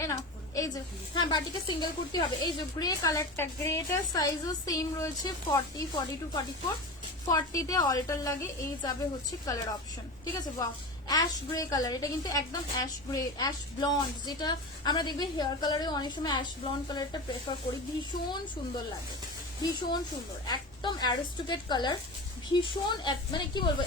এই না, এই যে, হ্যাঁ বাটিকে সিঙ্গেল কুর্তি হবে। এই যে গ্রে কালারটা, গ্রেটার সাইজও সেম রয়েছে 40, 42, 44, 40-তে অল্টার লাগে। এই যাবে হচ্ছে কালার অপশন, ঠিক আছে? বাহ, অ্যাশ গ্রে কালার, এটা কিন্তু একদম অ্যাশ গ্রে, অ্যাশ ব্লন্ড, যেটা আমরা দেখবে হেয়ার কালারে অনেক সময় অ্যাশ ব্লন্ড কালারটা প্রেফার করি, ভীষণ সুন্দর লাগে, ভীষণ সুন্দর, একদম অ্যারিস্টোক্রেট কালার, ভীষণ মানে কি বলবো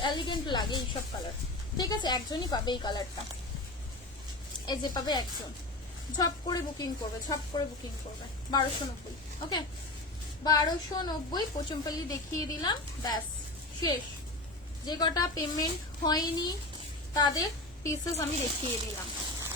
এলিগেন্ট লাগে এইসব কালার, ঠিক আছে? একজনই পাবে এই কালারটা, এই যে পাবে একজন, ঝপ করে বুকিং করবে, ঝপ করে বুকিং করবে। 1290, ওকে 1290 পোচমপল্লি দেখিয়ে দিলাম, ব্যাস শেষ। যে কটা পেমেন্ট হয়নি তাদের পিসেস আমি দেখিয়ে দিলাম,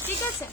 ঠিক আছে?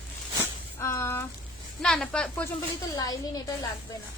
না না, পোচমপল্লিতে লাইলিন এটা লাগবে না,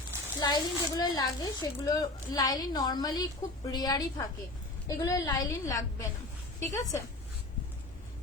লাইলিন যেগুলো লাগে সেগুলো লাইলিন নর্মালি খুব রেয়ারই থাকে, এগুলো লাইলিন লাগবে না, ঠিক আছে?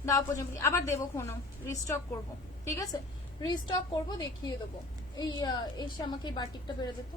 দাও পোচমপল্লি, আবার দেবো কোনো, রিস্টক করব, ঠিক আছে? রিস্টক করব, দেখিয়ে দেবো। এই এসে আমাকে এই বাটিকটা বেড়ে যেত,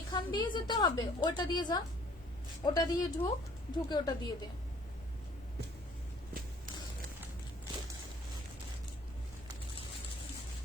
এখান দিয়ে যেতে হবে, ওটা দিয়ে যা, ওটা দিয়ে ঢুক, ঢুকে ওটা দিয়ে দে।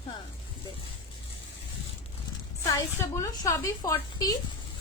হ্যাঁ সাইজটা বলো, সবই 40,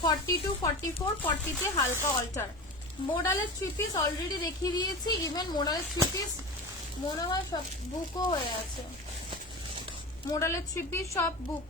42, 44, 40-তে হালকা অল্টার। মোডালের 3 পিস অলরেডি দেখিয়ে দিয়েছি, ইভেন মোডালের 3 পিস মনে হয় সব বুকও হয়ে আছে, মোডালের 3 পিস সব বুক।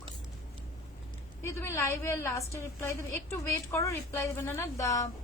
তুমি লাইভে লাস্টে রিপ্লাই দেবে, একটু ওয়েট করো, রিপ্লাই দেবে না,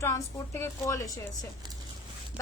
ট্রান্সপোর্ট থেকে কল এসেছে,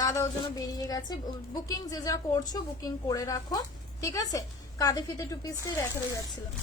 দাদা ওর জন্য বেরিয়ে গেছে। বুকিং যে যা করছো বুকিং করে রাখো, ঠিক আছে? কাঁধে ফিতে 2 পিসটাই দেখাতে যাচ্ছিলাম,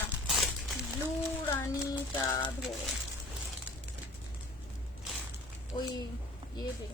না ব্লু রানীটা ধরো, ওই ইয়ে দে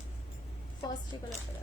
ফার্স্ট কালারটা,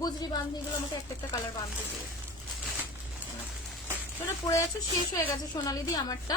গুজরি বান্ধিগুলো আমাকে একটা একটা কালার বান্ধি দিয়ে, তোরা পরে আছো, শেষ হয়ে গেছে সোনালি দি আমারটা।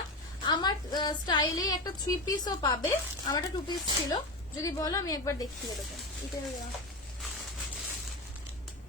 আমার স্টাইলে একটা 3 পিসও পাবে, আমারটা 2 পিস ছিল, যদি বলো আমি একবার দেখিয়ে দেবো।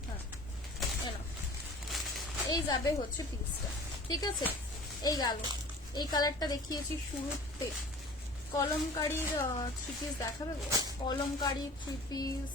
হ্যাঁ এই যাবে হচ্ছে পিসটা, ঠিক আছে? এই গেল, এই কালারটা দেখিয়েছি শুরুতে। কলমকারীর 3 পিস দেখাবে গো, কলমকারী 3 পিস,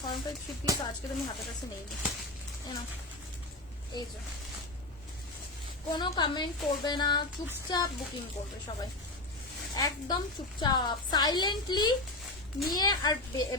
কলমকারী 3 পিস আজকে তো আমি হাতের কাছে নেই, এই যে কোনো কমেন্ট করবে না, চুপচাপ বুকিং করবে সবাই, একদম চুপচাপ সাইলেন্টলি নিয়ে আর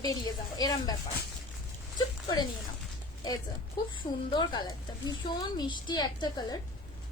বেরিয়ে যাও, এরম ব্যাপার, চুপ করে নিয়ে নাও। এই যে খুব সুন্দর কালারটা, ভীষণ মিষ্টি একটা কালার,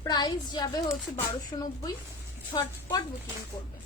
প্রাইস যাবে হচ্ছে 1290, ঝটপট বুকিং করবে,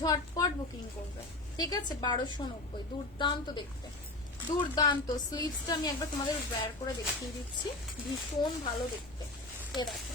ঝটপট বুকিং করবে, ঠিক আছে? 1290, দুর্দান্ত দেখতে, দুর্দান্ত। স্লিভসটা আমি একবার তোমাদের ওয়্যার করে দেখিয়ে দিচ্ছি, ভীষণ ভালো দেখতে। এ দেখো,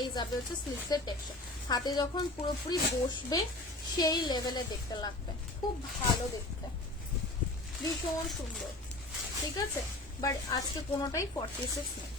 এই যাবে হচ্ছে স্লিভসের টেক্সচার, হাতে যখন পুরোপুরি বসবে সেই লেভেলে দেখতে লাগবে, খুব ভালো দেখতে, ভীষণ সুন্দর, ঠিক আছে? বাট আজকে কোনোটাই 46 নেই।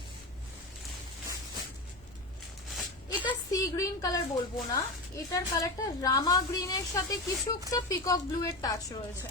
এটা সি গ্রিন কালার বলবো না, এটার কালারটা রামা গ্রিনের সাথে কিছু একটা পিকক ব্লু এর টাচ রয়েছে।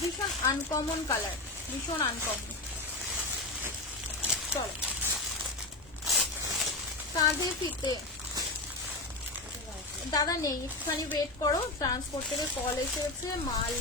ভীষণ আনকমন কালার, ভীষণ আনকমন। চলো কাঁধে ফিতে দাদা নেই, একটুখানি ওয়েট করো, ট্রান্সপোর্ট থেকে কল এসেছে, মাল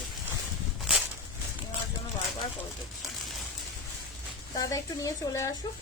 নেওয়ার জন্য বারবার কল করছে। দাদা একটু নিয়ে চলে আসুক,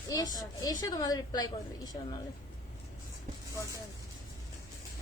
এসে তোমাদের রিপ্লাই করে দেবে। ঈশা নালে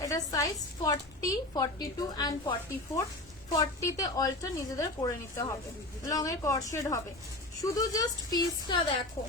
এটা সাইজ 40, 42 and 44। 40 তে অল্টার নিজেদের করে নিতে হবে, লং এর কর্সেট হবে। শুধু জাস্ট পিসটা দেখো,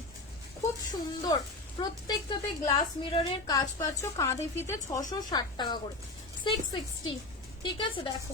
খুব সুন্দর। প্রত্যেকটাতে গ্লাস মিররের কাজ পাচ্ছ, কাঁধে ফিতে 660 টাকা করে, 660। ঠিক আছে, দেখো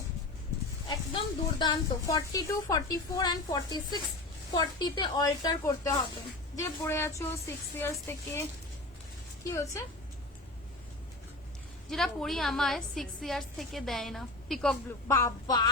একদম দুর্দান্ত। 42, 44 and 46। 40 তে অল্টার করতে হবে। যে পড়ে আছো 6 ইয়ার্স থেকে, কি হচ্ছে, যেটা পড়ি আমায় 6 ইয়ার্স থেকে দেয় না, পিকক ব্লু। বাবা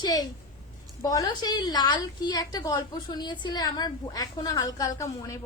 সেই বলো, সেই লাল কি একটা গল্প শুনিয়েছিলে, আমার এখনো হালকা হালকা মনে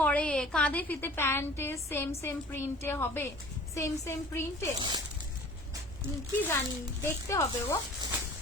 পড়ে। কাঁধে ফিতে প্যান্টে সেম সেম প্রিন্টে হবে, সেম সেম প্রিন্টে, কি জানি, দেখতে হবে ও।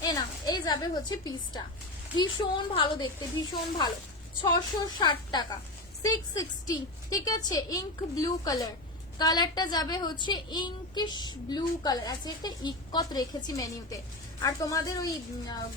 এ না, এই যাবে হচ্ছে পিসটা, ভীষণ ভালো দেখতে, ভীষণ ভালো। 660 টাকা, 660। ঠিক আছে, ইঙ্ক ব্লু কালার, কালারটা যাবে হচ্ছে ইঙ্কিশ ব্লু কালার। আচ্ছা, একটা ইকত রেখেছি মেনুতে। আর তোমাদের ওই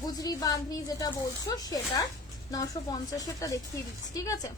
গুজরি বাঁধনি যেটা বলছো সেটার 950-এরটা দেখিয়ে দিচ্ছি। ঠিক আছে,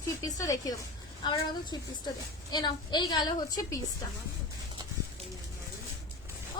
থ্রি পিসটা দেখিয়ে দেবো, আমার মতো থ্রি পিসটা দেখ। এ নাও, এই গেল হচ্ছে পিসটা।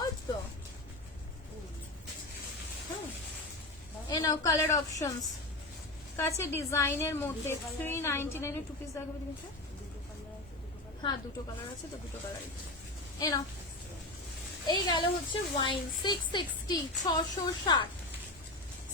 ওই তো এ নাও কালার অপশনস, কাছে ডিজাইনের মধ্যে 399 টু পিস দেখাবে তুমি। হ্যাঁ, দুটো কালার আছে তো, দুটো কালারই। এ নাও, এই গেল হচ্ছে ওয়াইন 660, 660,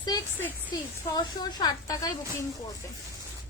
660, 660 টাকায় বুকিং করবে।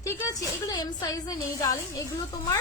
ঠিক আছে, এগুলো এম সাইজে নেই ডার্লিং, এগুলো তোমার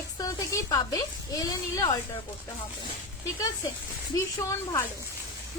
এক্সেল থেকেই পাবে, এল এ নিলে অল্টার করতে হবে। ঠিক আছে, ভীষণ ভালো।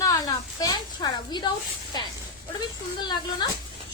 না না, প্যান্ট ছাড়া, উইদাউট প্যান্ট, ওটা বেশ সুন্দর লাগলো না,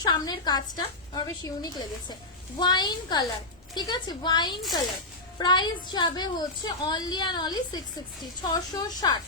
সামনের কাজটা আমার বেশ ইউনিক লেগেছে। ওয়াইন কালার, ঠিক আছে, ওয়াইন কালার। প্রাইস যাবে হচ্ছে অনলি অ্যান্ড অনলি 660, 660,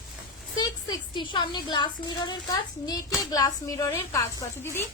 660। সামনে গ্লাস মিররের কাজ, নেকে গ্লাস মিররের কাজ পাচ্ছে। দিদি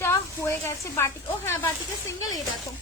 টা হয়ে গেছে বাটিক, ও হ্যাঁ বাটিকের সিঙ্গেল, এই দেখো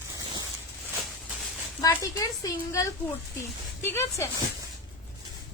বাটিকের সিঙ্গেল কুর্তি। ঠিক আছে,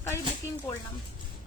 কারি বুকিং করলাম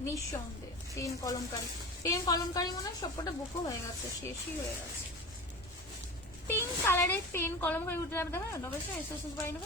নিঃসন্দেহে। 10 কলমকারি, 10 কলমকারি মনে হয় সবকটা বুকও হয়ে গেছে, শেষই হয়ে গেছে। পিঙ্ক কালারের 10 কলমকারি উঠে যাবে, দেখো না বেশ এসেছেন পাই না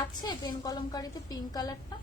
আছে পেন কলমকারিতে পিঙ্ক কালারটা,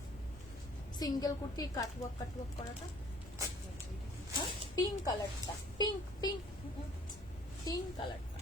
সিঙ্গেল কুর্তি কাটওয়ার্ক করাটা, পিঙ্ক কালারটা, পিঙ্ক পিঙ্ক পিঙ্ক কালারটা,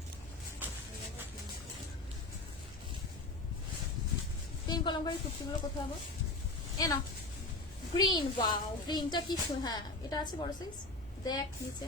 পিঙ্ক কলমকারি কুর্তিগুলো কোথায় হবে? এ না গ্রিন, ওয়াও গ্রিনটা কি, হ্যাঁ এটা আছে বড় সাইজ, দেখ নিচে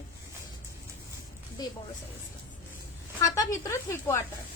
দে বড় সাইজ, হাতা ভিতরে 3/4।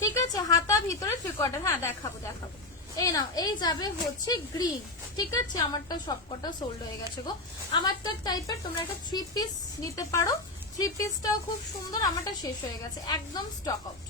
ঠিক আছে, হাতা ভিতরে 3/4, হ্যাঁ দেখাবো। এই নাও, এই যাবে হচ্ছে গ্রিন। ঠিক আছে, আমারটা সবকটা সোল্ড হয়ে গেছে গো। আমারটা টাইপের তোমরা একটা 3 পিস নিতে পারো, 3 পিসটাও খুব সুন্দর, আমারটা শেষ হয়ে গেছে, একদম স্টক আউট।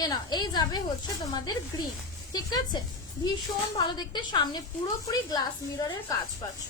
এই নাও, এই যাবে হচ্ছে তোমাদের গ্রিন। ঠিক আছে, ভীষণ ভালো দেখতে, সামনে পুরোপুরি গ্লাস মিররের কাজ পাচ্ছ।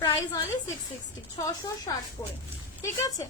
প্রাইস অনলি 660, 660 করে। ঠিক আছে,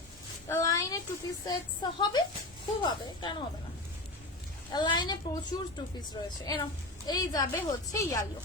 লাইনে 2 পিস সেটস হবে, খুব হবে, কেন হবে না, লাইনে প্রচুর 2 পিস রয়েছে। এই যাবে হচ্ছে ইয়েলো,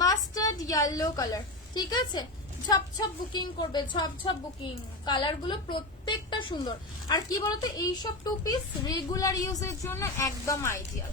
মাস্টার্ড ইয়েলো কালার। ঠিক আছে, ঝপঝপ বুকিং করবে, ঝপঝপ বুকিং। কালার গুলো প্রত্যেকটা সুন্দর। আর কি বলতো, এইসব 2 পিস রেগুলার ইউজের জন্য একদম আইডিয়াল।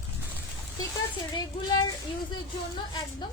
ঠিক আছে, রেগুলার ইউজের জন্য একদম।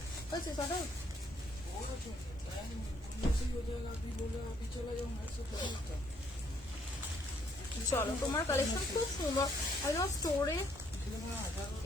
চলো, তোমার কালেকশন খুব সুন্দর, একদম স্টোরে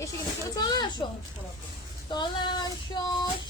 এসে কিন্তু চলে আসো,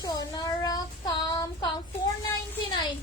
সোনারা কাম 499,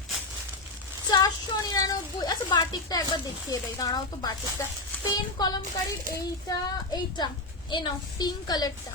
499। আচ্ছা, বাটিকটা একবার দেখিয়ে দেয়, দাঁড়াও তো, বাটিকটা পেন কলমকারীর এইটা এ নাও, পিঙ্ক কালারটা,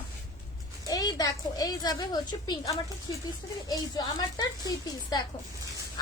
এই দেখো, এই যাবে হচ্ছে পিঙ্ক। আমারটা 3 পিস, এই যে আমারটা 3 পিস, দেখো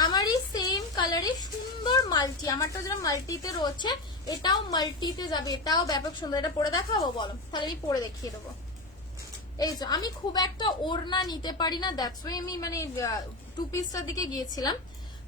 আমারই সেম কালারে সুন্দর মাল্টি, আমারটা যেটা মাল্টিতে রয়েছে এটাও মাল্টিতে যাবে, এটাও ব্যাপক সুন্দর। এটা পরে দেখাবো বলো, তাহলে আমি পরে দেখিয়ে দেবো। এই যে আমি খুব একটা ওড়না নিতে পারি না, দ্যাটস ওয়াই আমি মানে 2 পিসটার দিকে গিয়েছিলাম।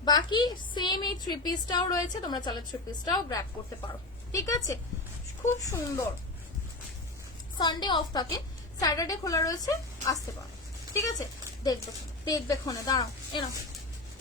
বাকি সেম এই 3 পিসটাও রয়েছে, তোমরা চাইলে 3 পিসটাও গ্র্যাব করতে পারো। ঠিক আছে, খুব সুন্দর। সানডে অফ থাকে, স্যাটারডে খোলা রয়েছে, আসতে পারো। ঠিক আছে, দেখবে ক্ষণে, দাঁড়াও এনো।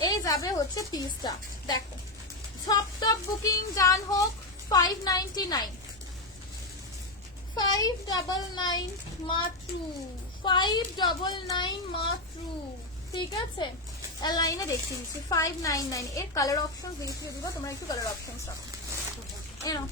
এই যাবে হচ্ছে পিসটা, দেখো ঝপটপ বুকিং ডান হোক। 599 599 মাত্র, 599 মাত্র। ঠিক আছে, লাইনে দেখিয়ে দিচ্ছি 599। এর কালার অপশন দেখিয়ে দিব, তোমরা একটু কালার অপশন রাখো। এনো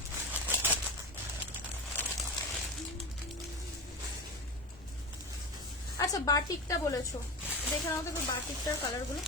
আচ্ছা, বাটিকটা বলেছো, দেখে নাও তো বাটিকটার কালার গুলো।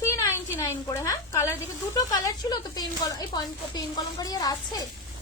399 করে। হ্যাঁ, কালার দেখে দুটো কালার ছিল তো, পেন কলম, এই পেন কলমকারি আর আছে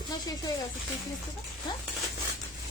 না শেষ হয়ে গেছে? হ্যাঁ,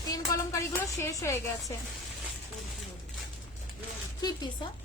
পেন কলমকারি গুলো শেষ হয়ে গেছে। 3 পিস। হ্যাঁ,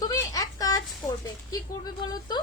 তুমি এক কাজ করবে, কি করবে বলো তো,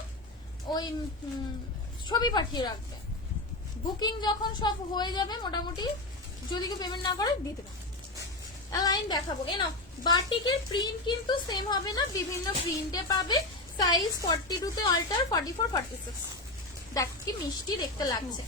ওই ছবি পাঠিয়ে রাখবে। বুকিং যখন সব হয়ে যাবে মোটামুটি, যদি কেউ পেমেন্ট না করে দিতে পারো। লাইন দেখাবো। এ নাও, বাটিকের প্রিন্ট কিন্তু সেম হবে না, বিভিন্ন প্রিন্টে পাবে। সাইজ 42 তে অল্টার, 44 46। দেখ কি মিষ্টি দেখতে লাগছে,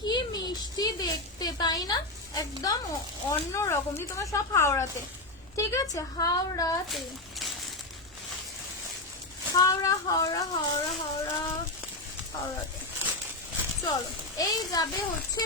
কি মিষ্টি দেখতে, তাই না? একদম অন্য রকম। তোমার সব হাওড়াতে। ঠিক আছে, হাওড়াতে, হাওড়া হাওড়া হাওড়া হাওড়া হাওড়াতে। চলো, এই যাবে হচ্ছে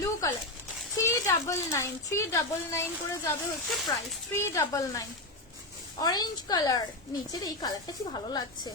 ব্লু কালার। 399 399 করে যাবে হচ্ছে প্রাইস, 399। অরেঞ্জ কালার, নিচের এই কালারটা কি ভালো লাগছে।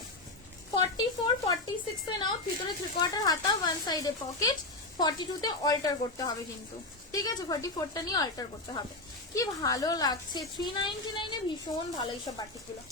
44 46 এ নাও, ভিতরে 3/4 হাতা, ওয়ান সাইডে পকেট। 42 তে অল্টার করতে হবে কিন্তু। ঠিক আছে, 44টা নিয়ে অল্টার করতে হবে। কি ভালো লাগছে, 399 এ ভীষণ ভালো এইসব বাটিকগুলো,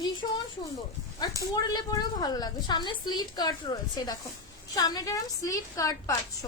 ভীষণ সুন্দর। আর পরলে পরেও ভালো লাগবে। সামনে স্লিট কাট রয়েছে, দেখো সামনেটা এরকম স্লিট কাট পাচ্ছ।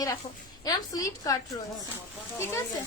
এই দেখো এরকম স্লিট কাট রয়েছে। ঠিক আছে,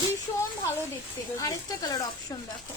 ভীষণ ভালো দেখতে। আরেকটা কালার অপশন দেখো,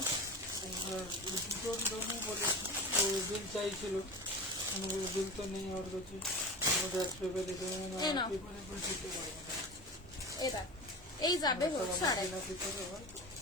এই যাবে হচ্ছে আরেকটা।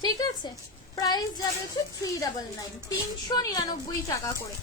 ঠিক আছে, প্রাইস যাবে হচ্ছে 399, 399 টাকা করে।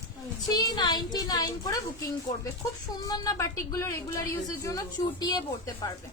399 করে বুকিং করবে। খুব সুন্দর না বাটিক গুলো, রেগুলার ইউজের জন্য চুটিয়ে পড়তে পারবে।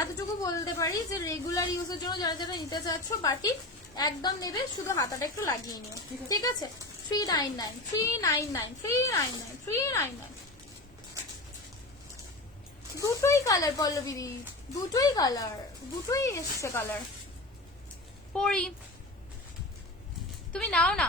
এতটুকু বলতে পারি যে রেগুলার ইউজের জন্য যারা যারা নিতে চাচ্ছ বাটিক একদম নেবে, শুধু হাতাটা একটু লাগিয়ে নিও। ঠিক আছে, 399 399 399 399। দুটোই কালার পল্লবী, দুটোই কালার, দুটোই এসছে কালার। পরি, তুমি নাও না।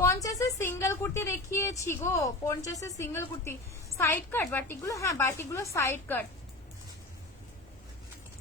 50 সিঙ্গেল কুর্তি দেখিয়েছি গো, 50 সিঙ্গেল কুর্তি। সাইড কাট বাটিকগুলো, হ্যাঁ বাটিকগুলো সাইড কাট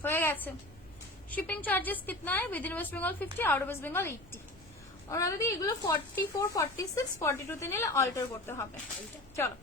হয়ে গেছে। শিপিং চার্জেস কিतना है? Within West Bengal 50, out of West Bengal 80। और যদি এগুলো 44 46 42 তে নিলে অল্টার করতে হবে। চলো,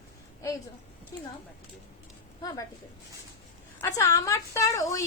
এই যে কি নাম, হ্যাঁ বাটিকের। আচ্ছা, আমারটার ওই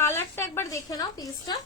কালারটা একবার দেখে নাও, পিসটা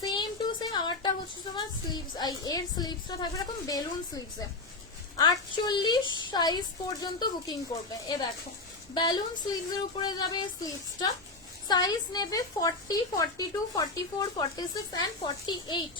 সেম টু সেম। আমারটা হচ্ছে তোমার স্লিভস, এর স্লিভসটা থাকবে এরকম বেলুন স্লিভস এ। 48 সাইজ পর্যন্ত বুকিং করবে। এ দেখো বেলুন স্লিভস এর উপরে যাবে স্লিভসটা। সাইজ নেবে 40 42 44 46 এন্ড 48।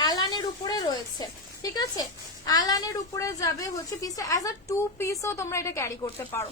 অ্যালানের উপরে রয়েছে। ঠিক আছে, অ্যালানের উপরে যাবে হচ্ছে পিসটা। অ্যাজ আ 2 পিসও তোমরা এটা ক্যারি করতে পারো।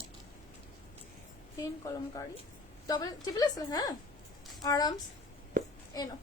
Pen Kalamkari double triple XL, হ্যাঁ আরামস। এনো,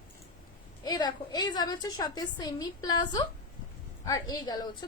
এই দেখো এই যাবে হচ্ছে সাথে সেমি প্লাজো, আর এই গেল হচ্ছে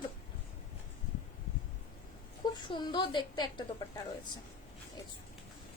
খুব সুন্দর দেখতে একটা দোপাট্টা রয়েছে।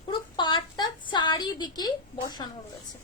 পুরো পাটটা চারিদিকে বসানো রয়েছে।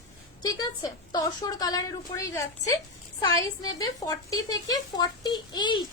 ঠিক আছে, তসর কালারের উপরেই যাচ্ছে। সাইজ নেবে 40 থেকে 48,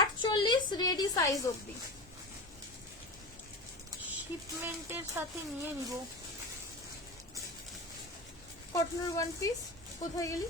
48 রেডি সাইজ অবধি। শিপমেন্টের সাথে নিয়ে নিব। কটনের ওয়ান পিস কোথায় গেলি?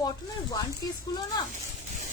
কটনের ওয়ান পিস গুলো না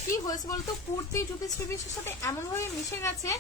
কি হয়েছে বলতো, কুর্তি টু পিস এর সাথে এমন ভাবে মিশে গেছে,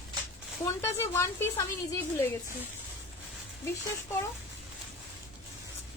কোনটা যে ওয়ান পিস আমি নিজেই ভুলে গেছি। বিশ্বাস করো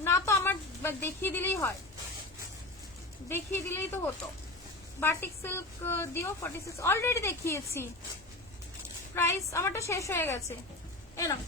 না, তো আমার দেখিয়ে দিলেই হয়। দেখিয়ে দিলেই তো হতো। বাটিক সিল্ক দিও 46, অলরেডি দেখিয়েছি। প্রাইস আমারটা শেষ হয়ে গেছে। এ না,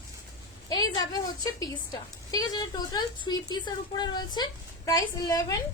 এই যাবে হচ্ছে পিসটা, ঠিক আছে? এটা টোটাল 3 পিসের উপরে রয়েছে। প্রাইস 1150,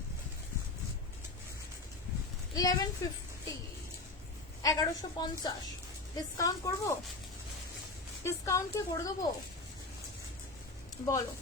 1150। ডিসকাউন্ট করবো, ডিসকাউন্টে করে দেবো, বলো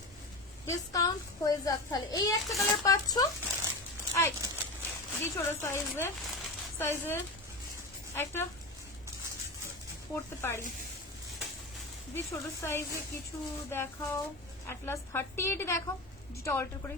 ডিসকাউন্ট হয়ে যাক তাহলে। এই একটা কালার পাচ্ছ, আই দি ছোট সাইজের একটা পড়তে পারি, দি ছোট সাইজে কিছু দেখাও। অ্যাটলাস 38 দেখাও, যেটা অল্টার করে।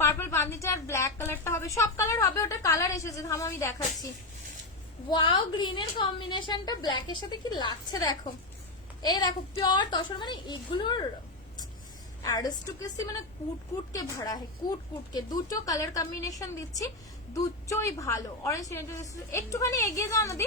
পার্পল বান্দিটা আর ব্ল্যাক কালারটা হবে, সব কালার হবে। ওটা কালার এসেছে, থাম আমি দেখাচ্ছি। ওয়াও, গ্রিনের কম্বিনেশনটা ব্ল্যাকের সাথে কি লাগছে দেখো। এই দেখো পিওর তসর, মানে এগুলোর অ্যারিস্টোক্রেসি মানে কুট কে ভরা है, কুট কে। দুটো কালার কম্বিনেশন দিচ্ছি, দুটোই ভালো। অরেঞ্জ একটুখানি এগিয়ে যাও নদী।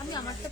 আমি আমারটা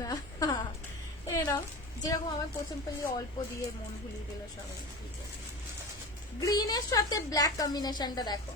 না, এ নাও, যেরকম আমার পছন্দ পেলে অল্প দিয়ে মন ভুলিয়ে দিল সবাই। গ্রিনের সাথে ব্ল্যাক কম্বিনেশনটা দেখো।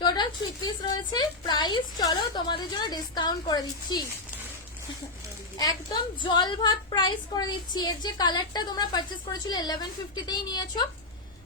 টোটাল 3 পিস রয়েছে। প্রাইস চলো তোমাদের জন্য ডিসকাউন্ট করে দিচ্ছি, একদম জল ভাত প্রাইস করে দিচ্ছি। এর যে কালারটা তোমরা পারচেজ করেছিলে 1150 তেই নিয়েছো,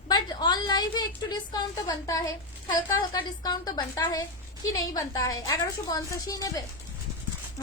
बट ऑन लाइव एक तो डिस्काउंट तो बनता है, हल्का हल्का डिस्काउंट तो बनता है कि नहीं बनता है। 1150 নেবে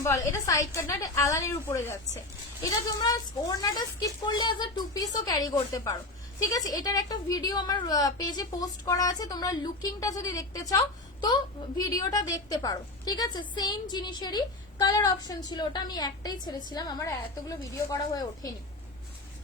বল। এটা সাইড কাটনাটা অ্যালানের উপরে যাচ্ছে। এটা তোমরা ওড়নাটা স্কিপ করলে এজ আ 2 পিসও ক্যারি করতে পারো, ঠিক আছে? এটার একটা ভিডিও আমার পেজে পোস্ট করা আছে, তোমরা লুকিংটা যদি দেখতে চাও তো ভিডিওটা দেখতে পারো, ঠিক আছে? সেম জিনিসেরই কালার অপশন ছিল, ওটা আমি একটাই ছেড়েছিলাম, আমার এতগুলো ভিডিও করা হয়ে ওঠেনি,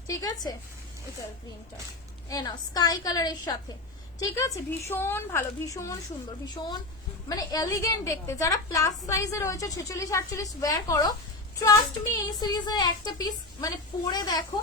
ঠিক আছে? এটার প্রিন্টটা এ না স্কাই কালারের সাথে, ঠিক আছে? ভীষণ ভালো, ভীষণ সুন্দর, ভীষণ মানে এলিগেন্ট দেখতে। যারা প্লাস সাইজে রয়েছে 46 48 ওয়্যার করো, ট্রাস্ট মি এই সিরিজের একটা পিস মানে পরে দেখো,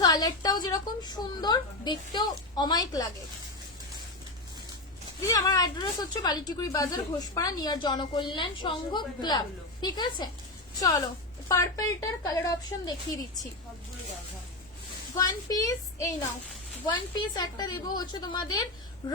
কালারটাও যেরকম সুন্দর, দেখতেও অমায়িক লাগে। আমার অ্যাড্রেস হচ্ছে বালিটিকুড়ি বাজার, ঘোষপাড়া, নিয়ার জনকল্যাণ সংঘ ক্লাব, ঠিক আছে? চলো পার্পলটার কালার অপশন দেখিয়ে দিচ্ছি। ওয়ান পিস এই নাও, ওয়ান পিস একটা দেবো হচ্ছে তোমাদের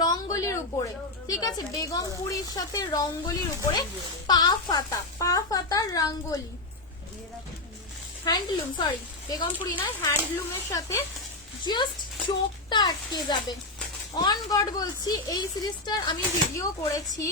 রঙ্গলির উপরে, ঠিক আছে? বেগমপুরির সাথে রঙ্গলির উপরে পা ফাতা রঙ্গলি, হ্যান্ডলুম, সরি বেগমপুরি না, হ্যান্ডলুমের সাথে জাস্ট চোখটা আটকে যাবে। অন গড বলছি, এই সিরিজটার আমি ভিডিও করেছি,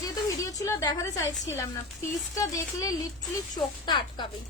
যেহেতু ভিডিও ছিল দেখাতে চাইছিলাম না, পিসটা দেখলে লিটারালি চোখটা আটকাবে।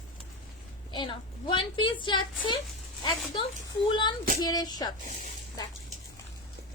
এ না ওয়ান পিস যাচ্ছে একদম ফুল অন ঘেরের সাথে, দেখ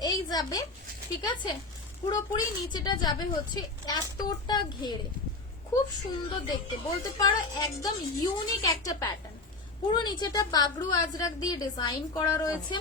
এই যাবে, ঠিক আছে? পুরোপুরি নিচেটা যাবে হচ্ছে এতটা ঘেরে, খুব সুন্দর দেখতে, বলতে পারো একদম ইউনিক একটা প্যাটার্ন। পুরো নিচেটা বাগড়ু আজরাক দিয়ে ডিজাইন করা রয়েছে,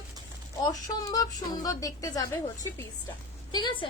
অসম্ভব সুন্দর দেখতে যাবে হচ্ছে পিসটা, ঠিক আছে?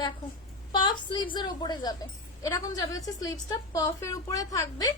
দেখো পাফ স্লিভস এর উপরে যাবে, এরকম যাবে হচ্ছে স্লিভসটা পাফের উপরে থাকবে।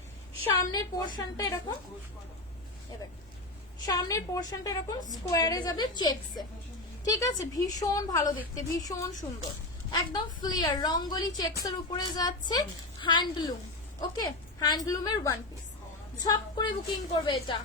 সামনের পোর্শনটা এরকম, সামনের পোর্শনটা এরকম স্কোয়ারে যাবে চেকসে, ঠিক আছে? ভীষণ ভালো দেখতে, ভীষণ সুন্দর, একদম ফ্লেয়ার রঙ্গলি চেকস এর উপরে যাচ্ছে। হ্যান্ডলুম, ওকে, হ্যান্ডলুমের ওয়ান পিস, ঝপ করে বুকিং করবে এটা।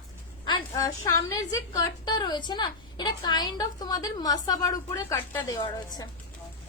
আর সামনের যে কাটটা রয়েছে না, এটা কাইন্ড অফ তোমাদের মাসাবার উপরে কাটটা দেওয়া রয়েছে,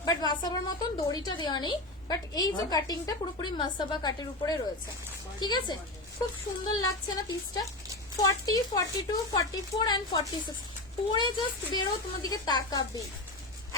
বাট মাসাবার মতন দড়িটা দেওয়া নেই, বাট এই যে কাটিংটা পুরোপুরি মাসাবা কাটের উপরে রয়েছে, ঠিক আছে? খুব সুন্দর লাগছে না পিসটা? 40, 42, 44 and 46 পরে জাস্ট বেরো, তোমার দিকে তাকাবে,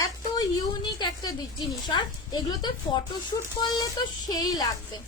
এত ইউনিক একটা জিনিস। আর এগুলোতে ফটোশুট করলে তো সেই লাগবে,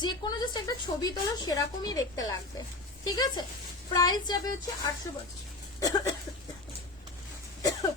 যে কোনো জাস্ট একটা ছবি তোলো সেরকমই দেখতে লাগবে, ঠিক আছে? প্রাইস যাবে হচ্ছে 850,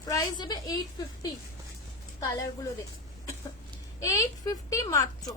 প্রাইস যাবে 850। কালার গুলো দেখ, 850 মাত্র,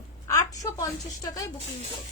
850 টাকায় বুকিং করো।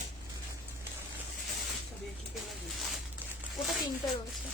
ওটা তিনটা রয়েছে,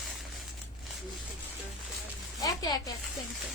এক সেন্টার।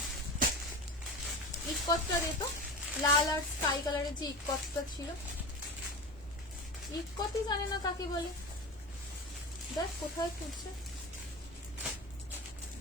ইটকটটা দে তো, লাল আর স্কাই কালারের যে ইটকটটা ছিল, ইটকটই জানে না কাকে বলে, দেখ কোথায় খুঁজছে,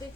দেখ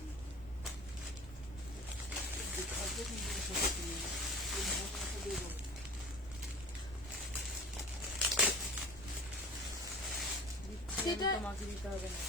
যেটা তোমাকে দিতে হবে না।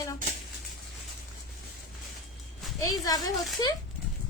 এনো এই যাবে হচ্ছে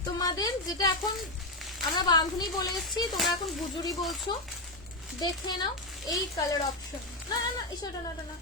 তোমাদের যেটা এখন আমরা বাঁধনি বলে এসেছি, তোমরা এখন গুজুরি বলছো, দেখে নাও এই কালার অপশন। না না না সেটা না, না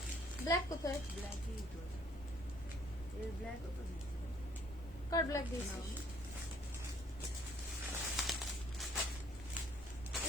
ব্ল্যাক কোথায়? ব্ল্যাকই তো এর ব্ল্যাক তো দিয়েছি। কার ব্ল্যাক দিয়েছিস?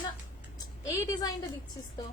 না এই ডিজাইনটা দিচ্ছিস তো,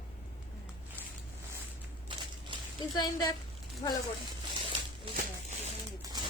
ডিজাইন দেখ ভালো করে। এই ব্ল্যাক এখানে দিচ্ছি।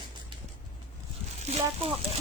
ব্ল্যাকও হবে,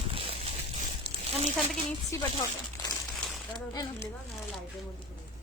আমি এখান থেকে নিচ্ছি, বাট হবে। তাহলে ওটা খুলে দাও, নাহলে লাইটের মধ্যে করে দাও।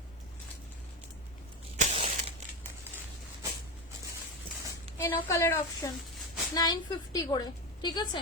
এনো কালার অপশন 950 করে, ঠিক আছে,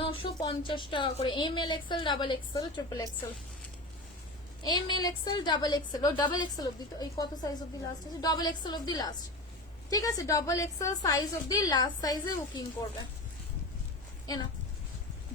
950 টাকা করে। M L XL, double XL, triple XL. M L XL, double XL, ও ডাবল এক্সেল অব্দি তো, এই কত সাইজ অব্দি লাস্ট আছে? ডাবল এক্সেল অব্দি লাস্ট, ঠিক আছে। ডাবল এক্সেল সাইজ অব্দি লাস্ট সাইজে বুকিং করবে। এনো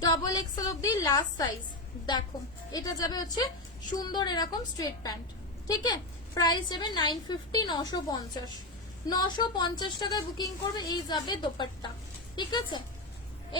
ডাবল এক্সেল অব্দি লাস্ট সাইজ। দেখো এটা যাবে হচ্ছে সুন্দর এরকম স্ট্রেট প্যান্ট, ঠিক আছে। প্রাইস যাবে 950, 950, 950 টাকায় বুকিং করবে। এই যাবে দোপাট্টা, ঠিক আছে।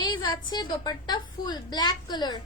এই যাচ্ছে দোপাট্টা ফুল ব্ল্যাক কালার,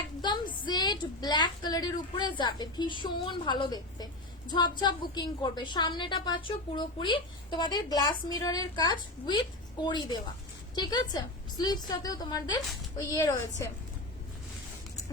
একদম জেড ব্ল্যাক কালারের উপরে যাবে, ভীষণ ভালো দেখতে। ঝপঝপ বুকিং করবে। সামনেটা পাচ্ছ পুরোপুরি তোমাদের গ্লাস মিররের কাজ উইথ কড়ি দেওয়া, ঠিক আছে। স্লিভসটাতেও তোমাদের ওই ইয়ে রয়েছে,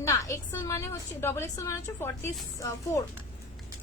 না এক্সেল মানে হচ্ছে, ডবল এক্সেল মানে হচ্ছে 44,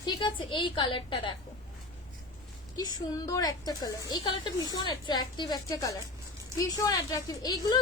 ঠিক আছে। এই কালারটা দেখো কি সুন্দর একটা কালার, এই কালারটা ভীষণ অ্যাট্রাকটিভ একটা কালার, ভীষণ অ্যাট্রাকটিভ। এইগুলো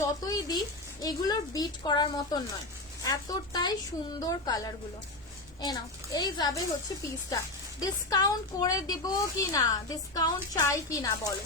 যতই দিই এগুলোর বিট করার মতন নয়, এতটাই সুন্দর কালার গুলো। নাও এই যাবে হচ্ছে পিসটা। ডিসকাউন্ট করে দিব কি না, ডিসকাউন্ট চাই কি না বলো।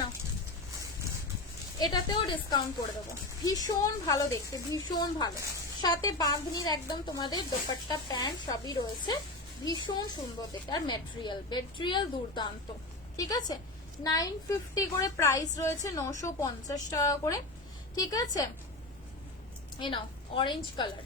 নাও এটাতেও ডিসকাউন্ট করে দেবো, ভীষণ ভালো দেখতে, ভীষণ ভালো। সাথে বাঁধনির একদম তোমাদের দোপাট্টা প্যান্ট সবই রয়েছে, ভীষণ সুন্দর দেখতে। আর মেটেরিয়াল দুর্দান্ত, ঠিক আছে। 950 করে প্রাইস রয়েছে, 950 টাকা করে, ঠিক আছে। এই নাও অরেঞ্জ কালার,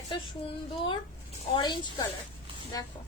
একটা সুন্দর অরেঞ্জ কালার দেখো।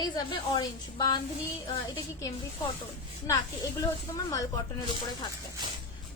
এই যাবে অরেঞ্জ বাঁধনি। এটা কি কেমব্রিক কটন? না, এগুলো হচ্ছে তোমার মাল কটনের উপরে থাকবে।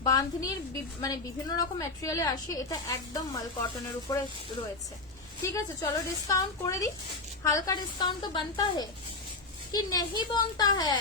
বাঁধনির মানে বিভিন্ন রকম ম্যাটেরিয়ালে আসে, এটা একদম মাল কটনের উপরে রয়েছে, ঠিক আছে। চলো ডিসকাউন্ট করে দিই, হালকা ডিসকাউন্ট তো बनता है कि नहीं बनता है,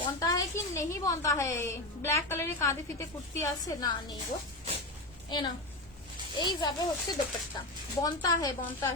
बनता है कि नहीं बनता है। ব্ল্যাক কালারের কাঁধে ফিতে কুর্তি আছে? না নেই গো। এ না এই যাবে হচ্ছে দোপাট্টা, बनता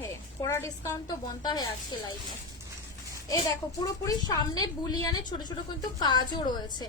है थोड़ा ডিসকাউন্ট তো बनता है আজকে লাইভে। এই দেখো পুরোপুরি সামনে বুলিয়ানে ছোট ছোট কিন্তু কাজও রয়েছে।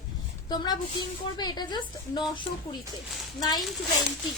তোমরা বুকিং করবে এটা জাস্ট 920-তে, 920,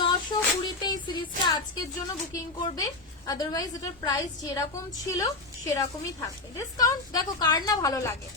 920-তে এই সিরিজটা আজকের জন্য বুকিং করবে। আদারওয়াইজ এটার প্রাইস যেরকম ছিল সেরকমই থাকবে। ডিসকাউন্ট দেখো কার না ভালো লাগে,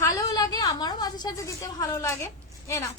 ভালো লাগে, আমারও মাঝে সাঝে দিতে ভালো লাগে। এ না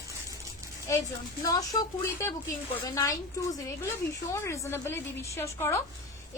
এই জন্য 920-তে বুকিং করবে, 920। এগুলো ভীষণ রিজনেবলি দিই, বিশ্বাস করো।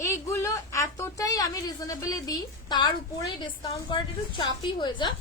এইগুলো এতটাই আমি রিজনেবলি দিই, তার উপরে ডিসকাউন্ট করাটা একটু চাপই হয়ে যায়,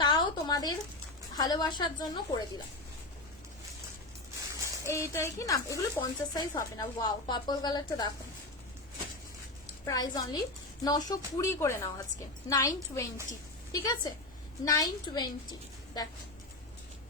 তাও তোমাদের ভালোবাসার জন্য করে দিলাম। এইটাই কি না, এগুলো 50 সাইজ হবে না। ওয়াও পার্পল কালারটা দেখো, প্রাইস অনলি 920 করে নাও আজকে, 920, ঠিক আছে। 920 দেখো,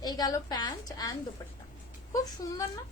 এই গেল প্যান্ট এন্ড দুপাট্টা, খুব সুন্দর না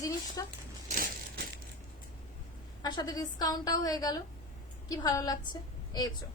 জিনিসটা, আর সাথে ডিসকাউন্টটাও হয়ে গেল, কি ভালো লাগছে। এই তো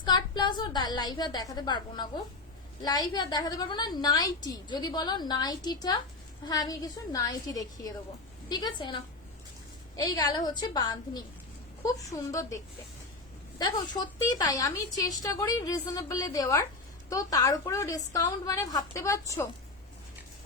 স্কার্ট প্লাজো লাইভে আর দেখাতে পারবো না গো, লাইভে আর দেখাতে পারবো না। নাইটি যদি বলো নাইটিটা, হ্যাঁ আমি কিছু নাইটি দেখিয়ে দেবো, ঠিক আছে না। এই গেল হচ্ছে বাঁধনি, খুব সুন্দর দেখতে। দেখো সত্যি তাই, আমি চেষ্টা করি রিজনেবলে দেওয়ার, তো তার উপরেও ডিসকাউন্ট, মানে ভাবতে পারছো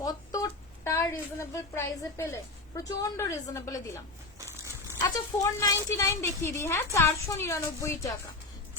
কতটা রিজনেবল প্রাইসে পেলে, প্রচন্ড রিজনেবলে দিলাম। আচ্ছা 499 দেখিয়ে দিই, হ্যাঁ 499 টাকা,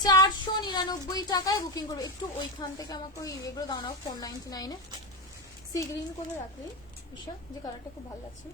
499 টাকায় বুকিং করবে। একটু ওইখান থেকে আমাকে ওই এগুলো দাও না 499-এ। সি গ্রিন করে রাখলি ঈশা, যে কালারটা খুব ভালো লাগছে,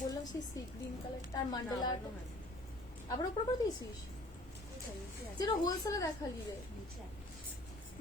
বললাম সেই সি গ্রিন কালারটা। আর মান্ডালা আবার উপর করে দিয়েছিস, যেটা হোলসেলে দেখালি রে,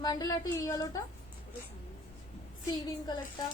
মান্ডালাটি ইয়েলোটা, সি গ্রিন কালারটা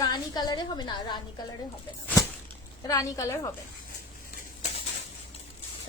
রানী কালারে হবে না, রানী কালারে হবে না, রানী কালার হবে না।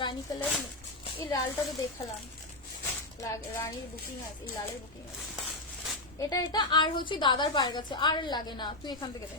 রানী কালার এই লালটা তো দেখালাম, রানীর বুকিং আছে, এই লালের বুকিং আছে। এটা এটা আর হচ্ছে দাদার পায়ের কাছে, আর লাগে না, তুই এখান থেকে দে।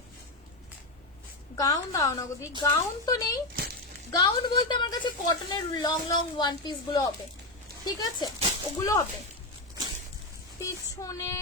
গাউন দাও না গদি, গাউন তো নেই। গাউন বলতে আমার কাছে কটনের লং লং ওয়ান পিস গুলো হবে, ঠিক আছে, ওগুলো হবে। পিছনে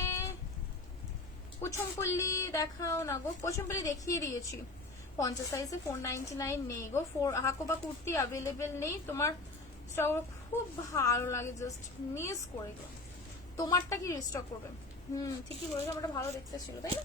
কুচমপল্লি দেখাও না গো, কুচমপল্লি দেখিয়ে দিয়েছি। 50 সাইজে 499 নেই গো, হাকোবা কুর্তি অ্যাভেলেবেল নেই। তোমার খুব ভালো লাগে, জাস্ট মিস করে গো। তোমারটা কি রিস্টক করবে? ঠিকই বলেছো, আমারটা ভালো দেখতে ছিল, তাই না?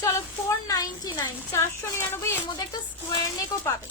চলো 499, 499। এর মধ্যে একটা স্কোয়ার নেকও পাবে,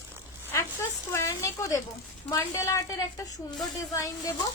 একটা স্কোয়ার নেকও দেবো, মান্ডেলা আর্টের একটা সুন্দর ডিজাইন দেবো,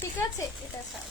ঠিক আছে। এটা স্যার,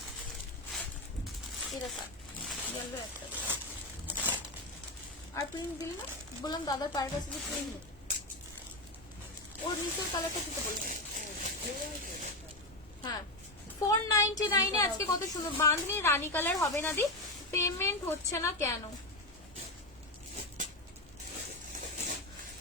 এটা স্যার ইয়েলো একটা, আর প্রিন্ট দিলি না, বললাম দাদার পায়ের কাছে যে প্রিন্ট, ওর নিচের কালারটা দিতে বললাম। হ্যাঁ 499 এ আজকে কত সুন্দর বাঁধনি রানী কালার হবে না দি। পেমেন্ট হচ্ছে না কেন?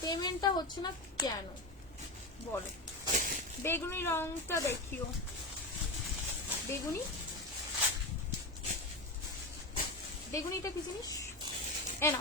পেমেন্টটা হচ্ছে না কেন বলো? বেগুনি রংটা দেখিও, বেগুনি, বেগুনিটা কি জিনিস? এ না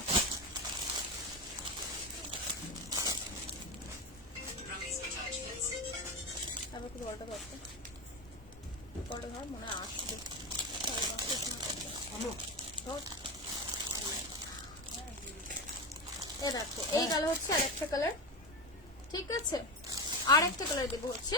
আবার একটু বলটা ধরতে, বলটা ধর, মনে আসবে। এ দেখো এই কালার হচ্ছে আরেকটা কালার, ঠিক আছে। আরেকটা কালার দেবো হচ্ছে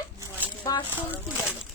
বাসন্তী কালার।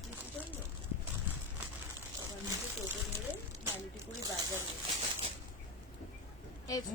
এই যে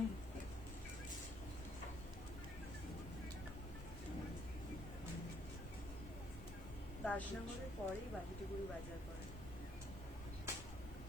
দাসনগরের পরেই বালিটিগুড়ি বাজার পড়ে,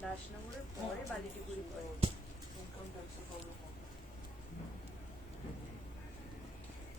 দাসনগরের পরে বালিটিগুড়ি পড়ে।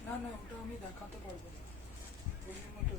না না, ওটা আমি দেখাতে পারবো না, ওই মতো।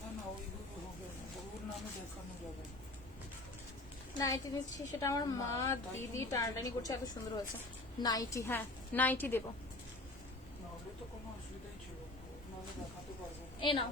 না না, ওইগুলো হবে না, ওর নামে দেখানো যাবে না। নাইটি দিচ্ছি, সেটা আমার মা দিদি টানাটানি করছে, এত সুন্দর হয়েছে নাইটি। হ্যাঁ নাইটি দেবো, নাহলে তো কোনো অসুবিধাই ছিল না, ওর নামে দেখাতে পারবো না। এই নাও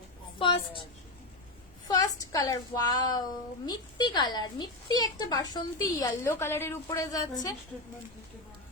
ফার্স্ট কালার। ওয়াও, মিত্তি কালার, মিত্তি একটা বাসন্তী ইয়েলো কালারের উপরে যাচ্ছে, স্টেটমেন্ট দিতে পারেন,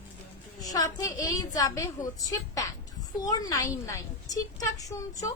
সাথে এই যাবে হচ্ছে প্যান্ট। 499, ঠিকঠাক শুনছো,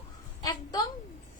একদম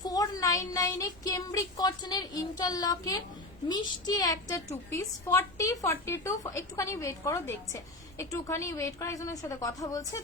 499 এ কেমব্রিক কটনের ইন্টারলকের মিষ্টি একটা টু পিস। 40, 42, একটুখানি ওয়েট করো, দেখছে, একটুখানি ওয়েট করো, একজনের সাথে কথা বলছে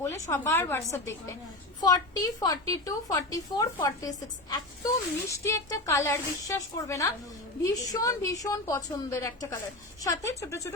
বলে সবার হোয়াটসঅ্যাপ দেখবে। 40, 42, 44, 46, এত মিষ্টি একটা কালার, বিশ্বাস করবে না, ভীষণ ভীষণ পছন্দের একটা কালার, সাথে ছোট ছোট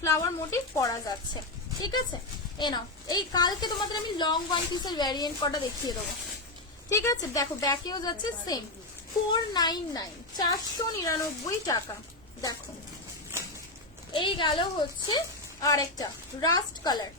ফ্লাওয়ার মোটিভ করা যাচ্ছে, ঠিক আছে। এ নাও, এই কালকে তোমাদের আমি লং ওয়ান পিসের ভ্যারিয়েন্ট কটা দেখিয়ে দেবো, ঠিক আছে। দেখো ব্যাকেও যাচ্ছে সেম 499, 499 টাকা। দেখো এই গেল হচ্ছে আরেকটা রাস্ট কালার,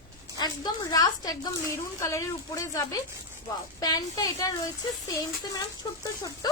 একদম রাস্ট, একদম মেরুন কালারের উপরে যাবে। ওয়াও, প্যান্টটা এটা রয়েছে সেম সেম ছোট্ট ছোট্ট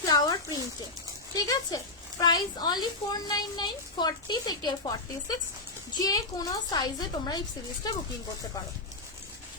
ফ্লাওয়ার প্রিন্টে, ঠিক আছে। প্রাইস অনলি 499, 40 থেকে 46, যে কোনো সাইজে তোমরা এই সিরিজটা বুকিং করতে পারো।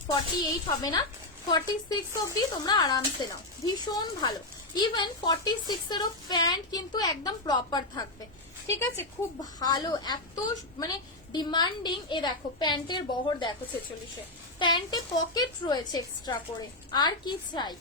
48 হবে না, 46 অবধি তোমরা আরামসে নাও, ভীষণ ভালো। ইভেন 46 এরও প্যান্ট কিন্তু একদম প্রপার থাকবে, ঠিক আছে, খুব ভালো, এত মানে ডিমান্ডিং। এ দেখো প্যান্টের বহর দেখো 46-এ, প্যান্টে পকেট রয়েছে এক্সট্রা করে, আর কি চাই,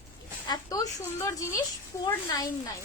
এত সুন্দর জিনিস। 499,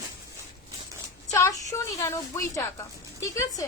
499 টাকা, ঠিক আছে।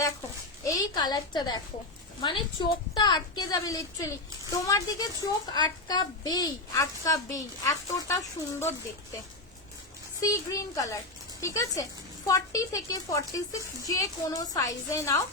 দেখো এই কালারটা দেখো, মানে চোখটা আটকে যাবে লিটারালি, তোমার দিকে চোখ আটকাবেই আটকাবেই, এতটা সুন্দর দেখতে। সি গ্রিন কালার, ঠিক আছে। 40 থেকে 46 যে কোনো সাইজে নাও,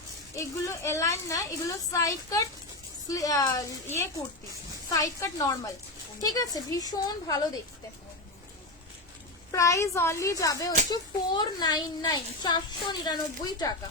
এগুলো এলাইন না, এগুলো সাইড কাট ইয়ে কুর্তি, সাইড কাট নর্মাল, ঠিক আছে, ভীষণ ভালো দেখতে। প্রাইস অনলি যাবে হচ্ছে 499, 499 টাকা,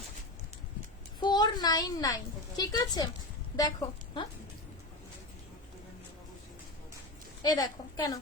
499, ঠিক আছে। দেখো হ্যাঁ, এ দেখো কেন,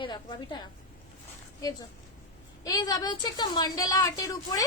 এ দেখো ভাবিটা না, এই যাবে হচ্ছে একটা মান্ডালা আর্টের উপরে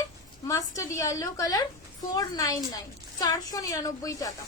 মাস্টার্ড ইয়েলো কালার 499 499 টাকা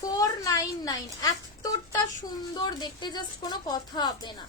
499 এতটা সুন্দর দেখতে জাস্ট কোনো কথা হবে না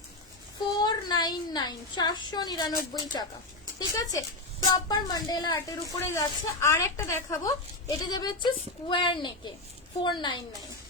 499 499 টাকা ঠিক আছে প্রপার মান্ডালা আর্টের উপরে যাচ্ছে আর একটা দেখাবো এটা যাবে হচ্ছে স্কোয়ার নেকে 499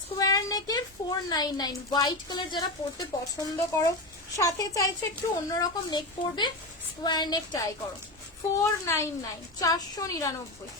স্কোয়ার নেকের 499 হোয়াইট কালার যারা পরতে পছন্দ করো সাথে চাইছো একটু অন্যরকম নেক পরবে স্কোয়ার নেক ট্রাই করো 499 499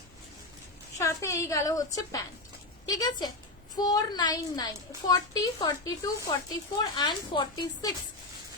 সাথে এই গেল হচ্ছে প্যান্ট ঠিক আছে 499 40 42 44 এন্ড 46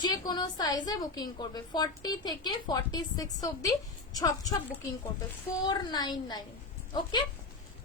যে কোনো সাইজে বুকিং করবে 40 থেকে 46 অবধি ছপ বুকিং করবে 499 ওকে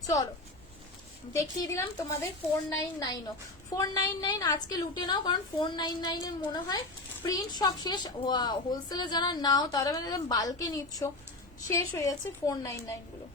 চলো দেখিয়ে দিলাম তোমাদের 499 ও 499 আজকে লুটে নাও কারণ 499 এর মনে হয় প্রিন্ট সব শেষ হোলসেলে যারা নাও তারা মানে বালকে নিচ্ছ শেষ হয়ে যাচ্ছে 499 গুলো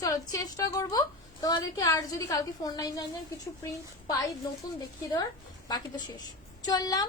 চলো চেষ্টা করব তোমাদেরকে আর যদি কালকে 499 এর কিছু প্রিন্ট পাই নতুন দেখিয়ে দেওয়ার বাকি তো শেষ চললাম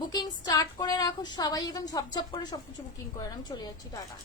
বুকিং স্টার্ট করে রাখো সবাই একদম ঝপঝপ করে সবকিছু বুকিং করে আমি চলে যাচ্ছি টাটা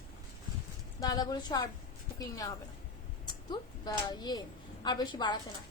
দাদা বলেছে আর বুকিং নেওয়া হবে না তুই ইয়ে আর বেশি বাড়াতে না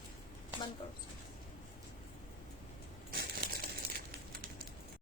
বন্ধ করো